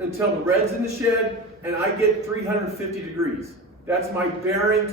until the red's in the shed, and I get 350 degrees. That's my bearing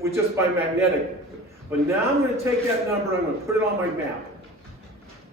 with just my magnetic. But now I'm going to take that number, I'm going to put it on my map.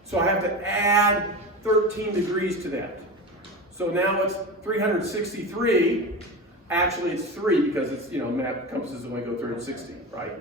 So I have to add 13 degrees to that. So now it's 363. Actually, it's 3 because it's, map compasses only go 360, right?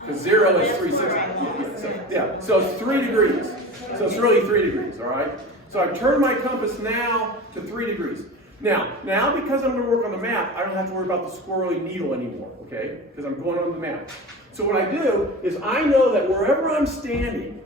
Because 0 is 360. So it's 3 degrees. So it's really 3 degrees, all right? So I've turned my compass now to 3 degrees. Now because I'm going to work on the map, I don't have to worry about the squirrely needle anymore, okay? Because I'm going on the map. So what I do is I know that wherever I'm standing,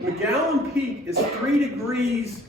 McGowan Peak is 3 degrees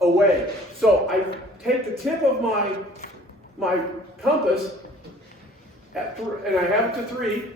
away. So I take the tip of my compass, and I have it to 3.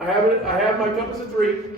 I have my compass at 3.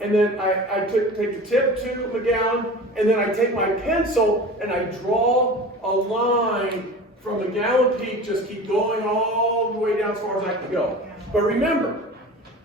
And then I take the tip to McGowan, and then I take my pencil and I draw a line from McGowan Peak, just keep going all the way down as far as I can go. But remember,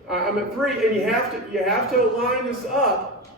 I'm at 3, and you have to line this up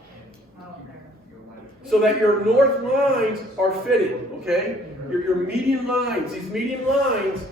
so that your north lines are fitting, okay? Your median lines, these median lines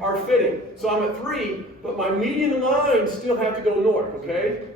are fitting. So I'm at 3, but my median lines still have to go north, okay?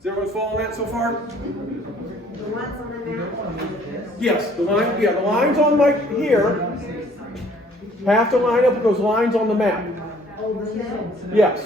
Is everyone following that so far? The ones on the map? Yes, the lines on my here have to line up with those lines on the map. Oh, the middle. Yes,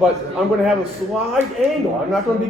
but I'm going to have a slight angle. I'm not going to be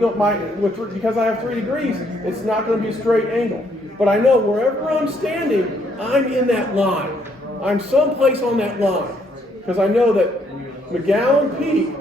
because I have 3 degrees. It's not going to be a straight angle. But I know wherever I'm standing, I'm in that line. I'm someplace on that line because I know that McGowan Peak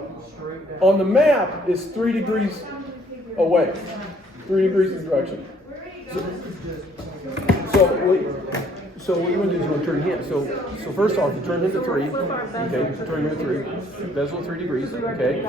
on the map is 3 degrees away, 3 degrees in direction. So what you want to do is you want to turn here. So first off, you turn into 3. Okay, turn into 3. Bezel 3 degrees. Okay.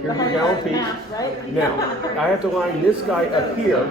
Here's McGowan Peak. Now I have to line this guy up here.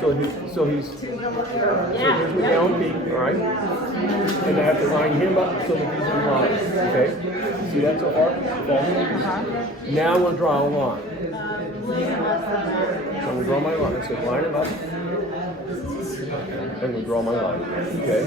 So here's McGowan Peak. All right. And I have to line him up so that he's in line. Okay. See that so far? Now I'm going to draw a line. So I'm going to draw my line. So line him up. I'm going to draw my line. Okay.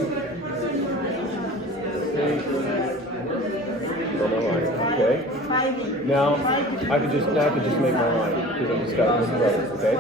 Draw my line. Okay. Now I can just make my line because I just got this right. Okay.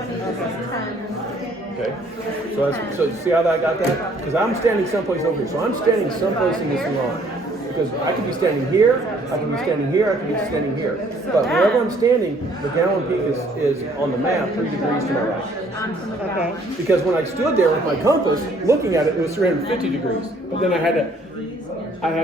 Okay. So see how I got that? Because I'm standing someplace over here. So I'm standing someplace in this line. Because I could be standing here, I could be standing here, I could be standing here. But wherever I'm standing, McGowan Peak is on the map 3 degrees to my right. Okay. Because when I stood there with my compass, looking at it, it was 350 degrees. But then I had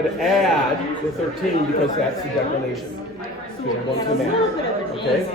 to add the 13 because that's the declination. Because I'm going to the map. Okay?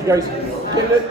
You guys get it?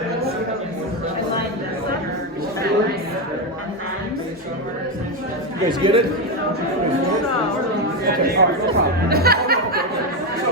You guys get it? Okay, all right, no problem. So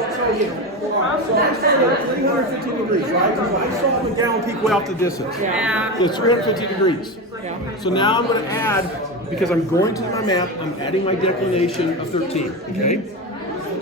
350 degrees, right? So I saw McGowan Peak way off the distance. Yeah. So it's 350 degrees. Yeah. So now I'm going to add, because I'm going to my map, I'm adding my declination of 13, okay?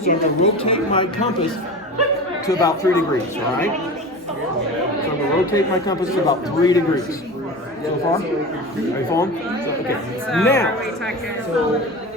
So I'm going to rotate my compass to about 3 degrees, all right? So I'm going to rotate my compass to about 3 degrees. So far? Are you following? Okay. Now,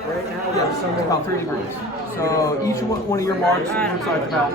Yes, about 3 degrees. So each one of your marks looks like about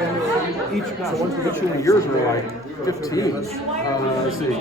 each one of yours are like 15. Let's see,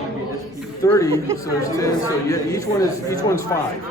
30. So there's 10. So yeah, each one's 5.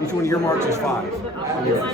Each one of your marks is 5 on yours,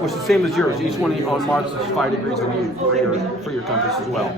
which is the same as yours. Each one on marks is 5 degrees on you for your compass as well.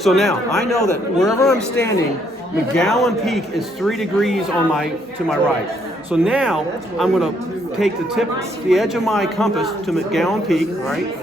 So now I know that wherever I'm standing, McGowan Peak is 3 degrees to my right. So now I'm going to take the edge of my compass to McGowan Peak, right?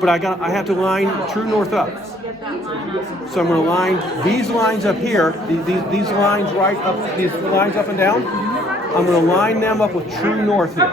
But I have to line true north up. So I'm going to line these lines up here, these lines right up, these lines up and down. I'm going to line them up with true north here.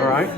All right.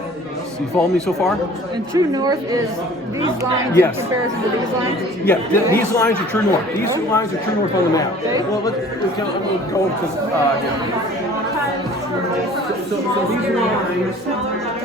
So you follow me so far? And true north is these lines Yes. in comparison to these lines? Yeah, these lines are true north. These lines are true north on the map. Well, let's go because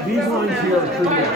these lines here are true north.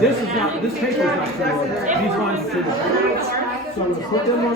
This paper is not true north. These lines are true north. So I'm going to put them on.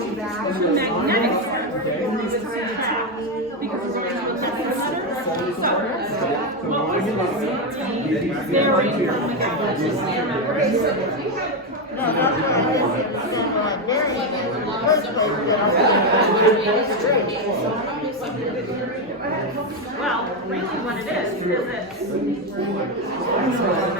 Well, really what it is Do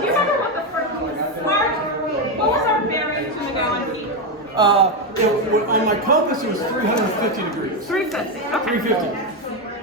you remember what the first part? What was our bearing to McGowan Peak? On my compass, it was 350 degrees. 350. Okay. 350.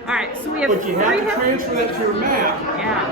All right. So we have But you have to transfer that to your map. Yeah.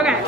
Okay.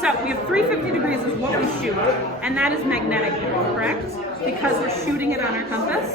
So we have 350 degrees is what we shoot, and that is magnetic, correct? Because we're shooting it on our compass.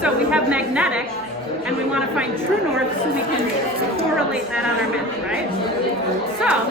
So we have magnetic, and we want to find true north so we can correlate that on our map, right? So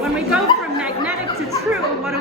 when we go from magnetic to true, what do?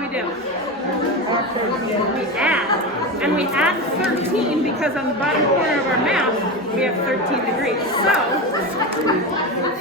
We add, and we add 13 because on the bottom corner of our map we have 13 degrees. So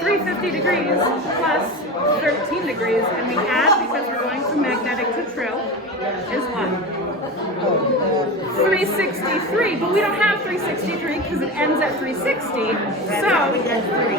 350 degrees plus 13 degrees, and we add because we're going from magnetic to true is what? 363, but we don't have 363 because it ends at 360, so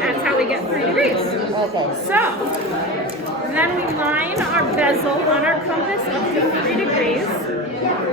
that's how we get 3 degrees. So then we line our bezel on our compass up to 3 degrees,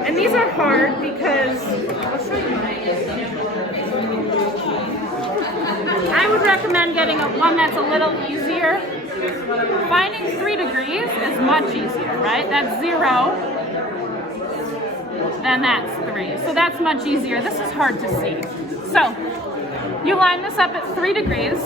and these are hard because, I'll show you. I would recommend getting one that's a little easier. Finding 3 degrees is much easier, right? That's 0. Then that's 3. So that's much easier. This is hard to see. So you line this up at 3 degrees.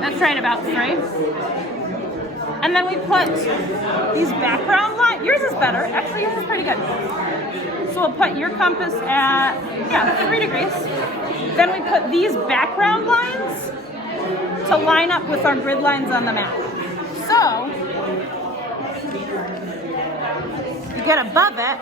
That's right about 3. And then we put these background lines. Yours is better. Actually, yours is pretty good. So we'll put your compass at, 3 degrees. Then we put these background lines to line up with our grid lines on the map. So you get above it,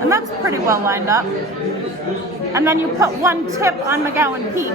and that's pretty well lined up. And then you put one tip on McGowan Peak.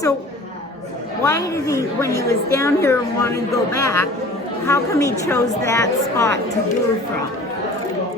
So why did he, when he was down here and wanted to go back, how come he chose that spot to do from?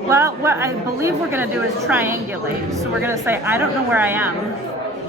Well, what I believe we're going to do is triangulate. So we're going to say, I don't know where I am.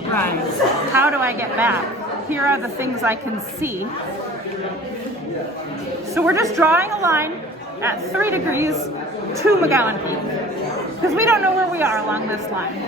Right. How do I get back? Here are the things I can see. So we're just drawing a line at 3 degrees to McGowan Peak, because we don't know where we are along this line.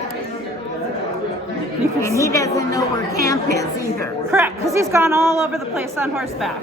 And he doesn't know where camp is either. Correct, because he's gone all over the place on horseback.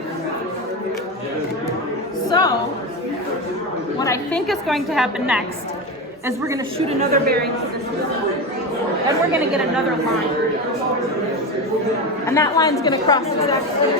So what I think is going to happen next is we're going to shoot another bearing to this. Then we're going to get another line. And that line's going to cross exactly.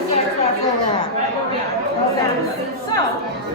So,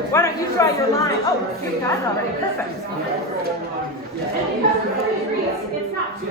why don't you draw your line? Oh, you got it already. Perfect. It's not too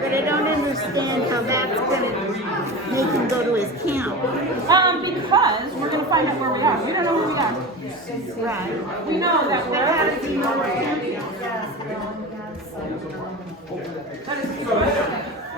But I don't understand how that's gonna make him go to his camp. because we're going to find out where we are. We don't know where we are. Right. We know that we're at the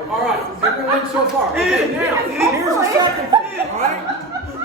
All right, everyone so far. Okay, now, here's the second thing, all right?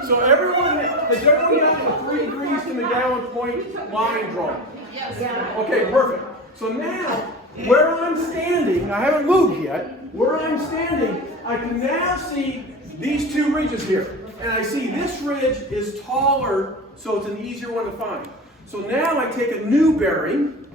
So has everyone got the 3 degrees to McGowan Point line drawn? Yes. Okay, perfect. So now, where I'm standing, I haven't moved yet, where I'm standing, I can now see these 2 ridges here. And I see this ridge is taller, so it's an easier one to find. So now I take a new bearing,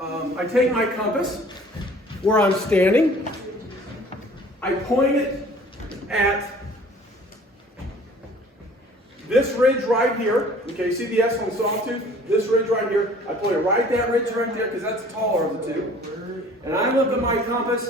I take my compass, where I'm standing, I point it at this ridge right here. Okay, see the S on the sawtooth? This ridge right here. I point it right at that ridge right there because that's the taller of the 2. And I look at my compass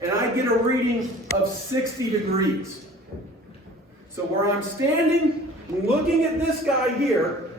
and I get a reading of 60 degrees. So where I'm standing, looking at this guy here,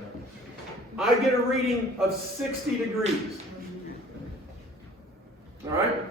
I get a reading of 60 degrees. All right?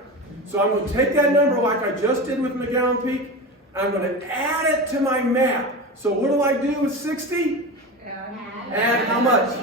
So I'm going to take that number like I just did with McGowan Peak, and I'm going to add it to my map. So what do I do with 60? Add how much?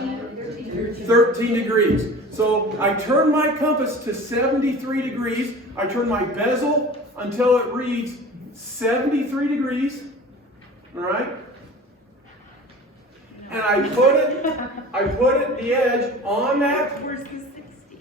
13 degrees. So I turn my compass to 73 degrees. I turn my bezel until it reads 73 degrees. All right? And I put it the edge on that. Where's the 60?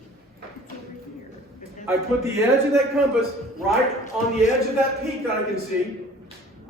I put the edge of that compass right on the edge of that peak that I can see.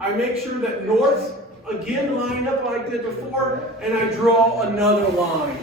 I make sure that north again line up like I did before, and I draw another line.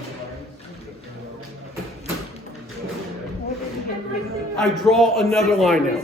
I draw another line now.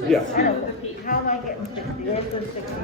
Yeah. How am I getting 60? Where's the 60?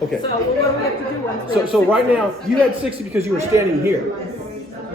Okay. So what do we have to do once So right now you had 60 because you were standing here.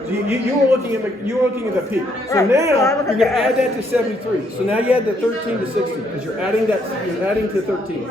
So you were looking at the peak. So now you're going to add that to 73. So now you add the 13 to 60 because you're adding to 13.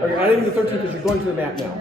Or you're adding to 13 because you're going to the map now.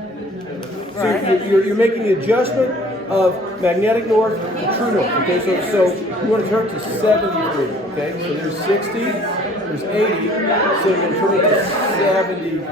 So you're making the adjustment of magnetic north to true north. Okay, so you want to turn it to 73. Okay, so there's 60, there's 80, so you're going to turn it to 70 degrees.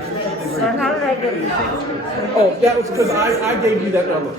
So how did I get to 60? Oh, that was because I gave you that number.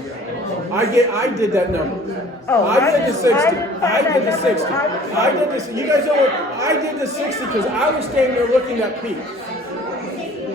I did that number. Oh, I did the 60. I did the 60. I did this. You guys know what? I did the 60 because I was standing there looking at peak.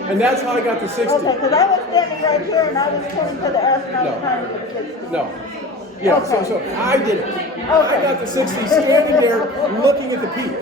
And that's how I got the 60. Okay, because I was standing right here and I was pointing to the S and I was trying to get the 60. No. Yeah, Okay. so I did it. I got the 60 standing there looking at the peak.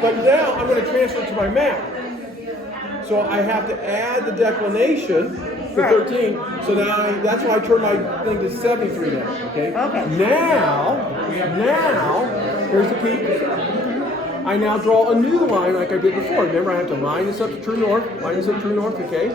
But now I'm going to transfer it to my map. So I have to add the declination to 13. So now that's why I turned my thing to 73 now. Okay? Now, here's the peak. I now draw a new line like I did before. Remember, I have to line this up to true north. Line this up to true north, okay?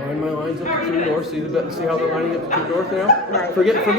Line my lines up to true north. See how they're lining up to true north now? Right. Forget the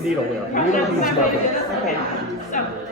needle there. The needle means nothing. Okay.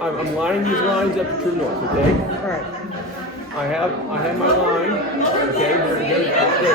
I'm lining these lines up to true north, okay? All right. I have my line. Okay,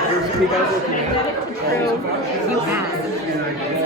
here's the peak I was looking at. you add.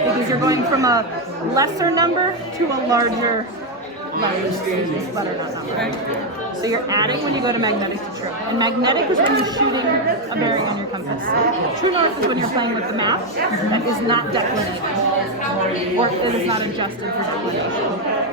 Because you're going from a lesser number to a larger number. So you're adding when you go to magnetic to true. And magnetic is when you're shooting a bearing on your compass. True north is when you're playing with the map that is not declinated. Or it is not adjusted for declination.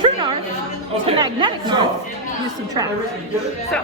True north to magnetic north, you subtract. So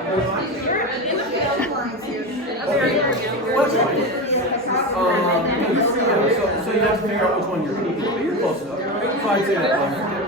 So you have to figure out which one you're peaking. You're close enough. So I'd say that line right there.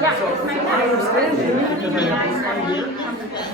yeah, So I am standing because I have this line here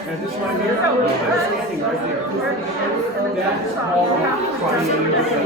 and this line here. I'm standing right there. That's called triangulation.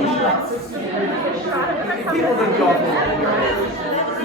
People are going to go off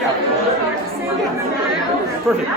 yeah. Perfect.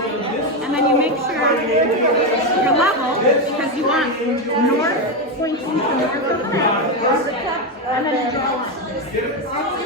and then you make sure you're level because you want north pointing to north of the map, and then you draw a line. You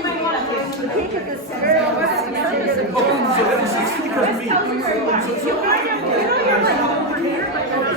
might want to. So that's 60 because of me. You kind of, you know, you're like over here, but you're not.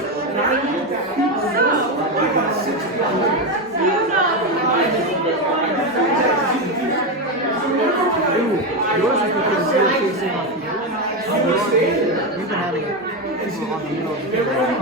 Yours is because you're facing off here. We've been having people on the middle of the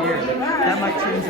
here. That might change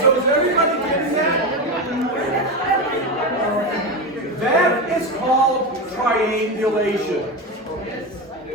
So is everybody getting that? That is called triangulation.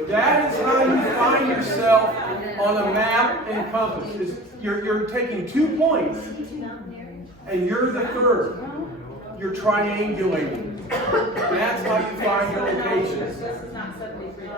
That is how you find yourself on a map and compass. You're taking 2 points and you're the third. You're triangulating. That's how you find your locations. This is not 73. I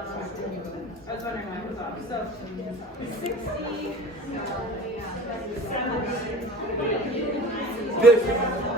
was wondering why it was off. So 60,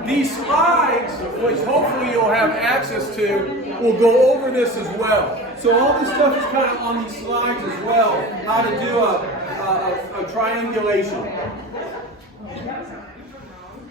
These slides, which hopefully you'll have access to, will go over this as well. So all this stuff is kind of on these slides as well, how to do a triangulation.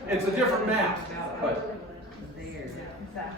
It's a different map.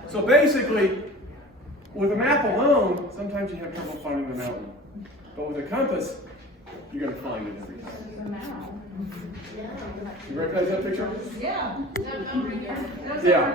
So basically, with a map alone, sometimes you have trouble finding the mountain. But with a compass, you're going to find it every time. You recognize that picture? yeah. Yeah.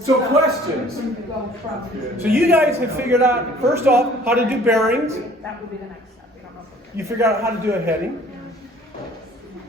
So questions. So you guys have figured out, first off, how to do bearings. That would be the next step. We don't know. You figured out how to do a heading.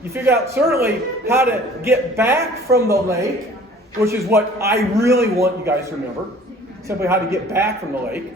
You figured out certainly how to get back from the lake, which is what I really want you guys to remember. Simply how to get back from the lake.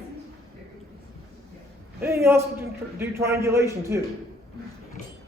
And you also do triangulation too.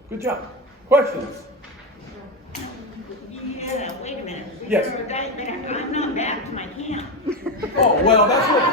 Good job. Questions? Yeah, wait a minute. Yes. I'm not back to my camp. Oh, well, that's what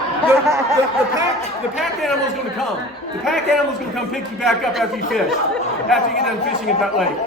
the pack animal's going to come. The pack animal's going to come pick you back up after you fish. After you get done fishing at that lake.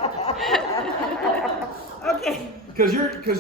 Okay. Because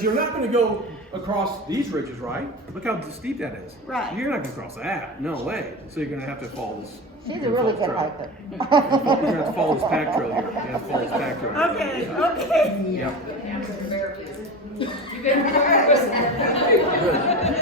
you're not going to go across these ridges, right? Look how steep that is. Right. You're not going to cross that. No way. So you're going to have to follow this. She's a really good hiker. You're going to have to follow this pack trail here. You have to follow this pack trail. Okay, okay. Yeah.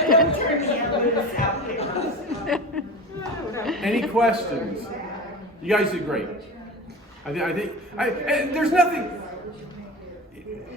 Don't turn me loose out there. Any questions? You guys did great. I think there's nothing.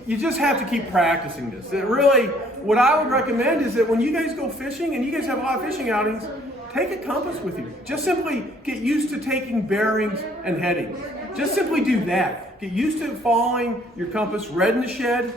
You just have to keep practicing this. It really, what I would recommend is that when you guys go fishing and you guys have a lot of fishing outings, take a compass with you. Just simply get used to taking bearings and headings. Just simply do that. Get used to following your compass red in the shed.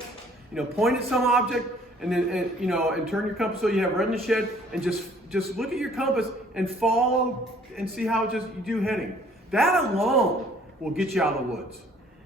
Point at some object and then and turn your compass so you have red in the shed, and just look at your compass and follow and see how you do heading. That alone will get you out of the woods.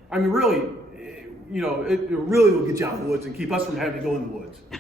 I mean, really, it really will get you out of the woods and keep us from having to go in the woods. Do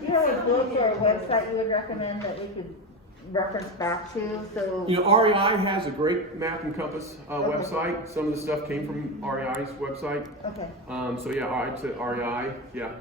you have a book or a website you would recommend that we could reference back to? So REI has a great map and compass website. Some of the stuff came from REI's website. Okay. So yeah, I'd say REI. Yeah.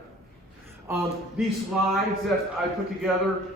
These slides that I put together,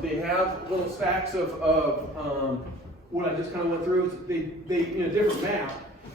they have little stacks of what I just kind of went through. They in a different map,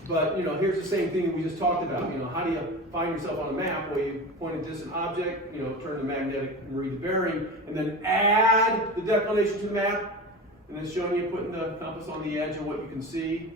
but here's the same thing we just talked about. How do you find yourself on a map where you point a distant object, turn the magnetic and read the bearing, and then add the declination to the map, and then showing you putting the compass on the edge of what you can see,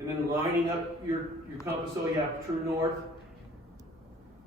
and then lining up your compass so you have true north,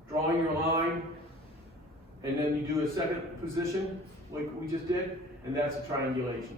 drawing your line, and then you do a second position like we just did, and that's a triangulation.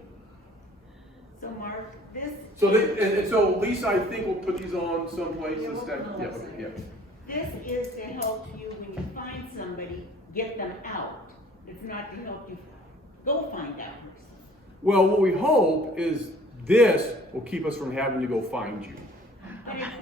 So Mark, this. So so Lisa, I think we'll put these on someplace instead. Yeah. Okay, yeah. This is to help you when you find somebody, get them out. It's not to help you go find that person. Well, what we hope is this will keep us from having to go find you.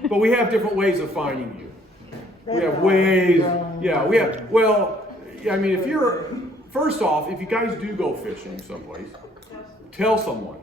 But we have different ways of finding you. We have ways, yeah, we have, well, I mean, if you're, first off, if you guys do go fishing someplace, tell someone.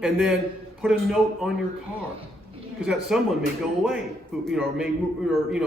And then put a note on your car. Because that someone may go away, who, you know, may, or, you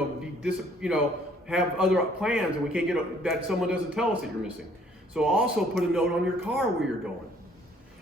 know, have other plans and we can't get, that someone doesn't tell us that you're missing. So also put a note on your car where you're going.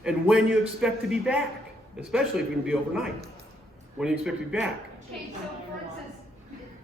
And when you expect to be back, especially if you're going to be overnight. When you expect to be back. Okay, so for instance,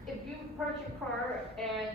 if you park your car and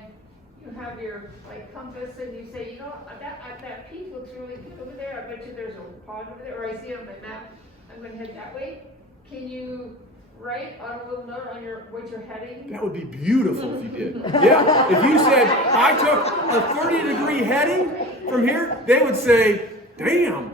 you have your like compass and you say, you know, that peak looks really good over there, I bet you there's a pond over there, or I see it on my map, I'm gonna head that way. Can you write on a little note on what you're heading? That would be beautiful if you did. Yeah, if you said, I took a 30-degree heading from here, they would say, damn,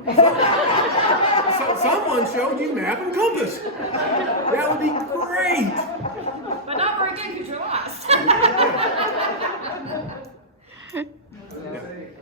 someone showed you map and compass. That would be great. But not very good because you're lost. I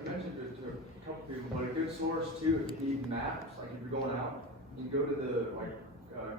mentioned it to a couple people, but a good source too, if you need maps, like if you're going out, you can go to the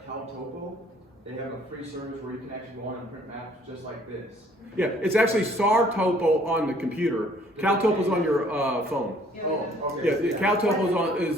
Cal Topo. They have a free service where you can actually go on and print maps just like this. Yeah, it's actually SAR Topo on the computer. Cal Topo's on your phone. Oh, okay. Yeah, Cal Topo is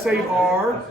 SAR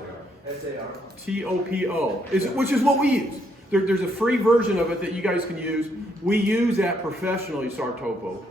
TOPO, which is what we use. There's a free version of it that you guys can use. We use that professionally, SAR Topo,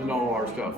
in all our stuff.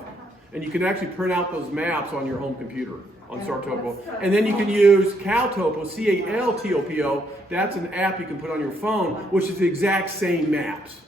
And you can actually print out those maps on your home computer on SAR Topo. And then you can use CalTopo, CALTOPO. That's an app you can put on your phone, which is the exact same maps.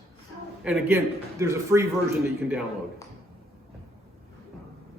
And again, there's a free version that you can download.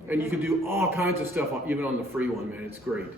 And you can do all kinds of stuff, even on the free one, man. It's great.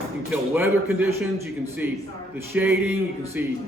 You can tell weather conditions. You can see the shading. You can see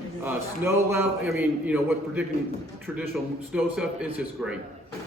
snow level. I mean, you know, what predicting traditional snow stuff. It's just great.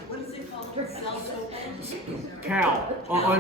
What is it called? Cal.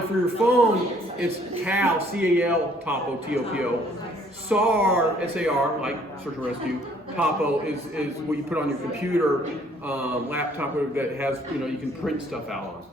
For your phone, it's Cal, C-A-L, Topo, T-O-P-O. SAR, S-A-R, like search and rescue. Topo is what you put on your computer, laptop, that has, you know, you can print stuff out on.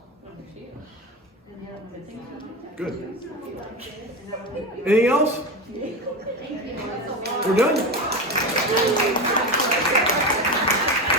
Good. Anything else? We're done?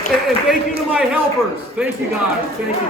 And thank you to my helpers. Thank you guys. Thank you.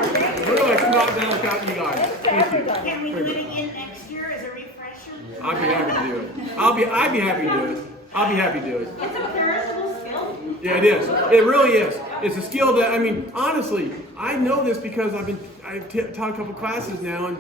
Really, it's not down without you guys. Thank you. Can we do it again next year as a refresher? I'd be happy to do it. I'd be happy to do it. I'll be happy to do it. It's a perishable skill. Yeah, it is. It really is. It's a skill that, I mean, honestly, I know this because I've taught a couple classes now, and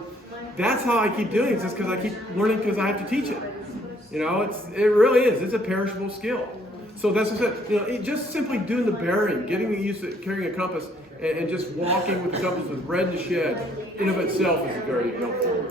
that's how I keep doing it. It's just because I keep learning because I have to teach it. You know, it really is. It's a perishable skill. So that's what I said. You know, just simply doing the bearing, getting used to carrying a compass, and just walking with the compass with red in the shed, in of itself is very helpful.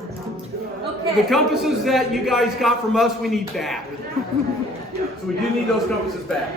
Okay. The compasses that you guys got from us, we need back. So we do need those compasses back.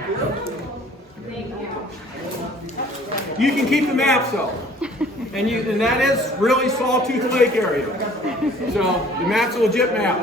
Thank you. You can keep the maps though. And that is really Sawtooth Lake area. So the map's a legit map.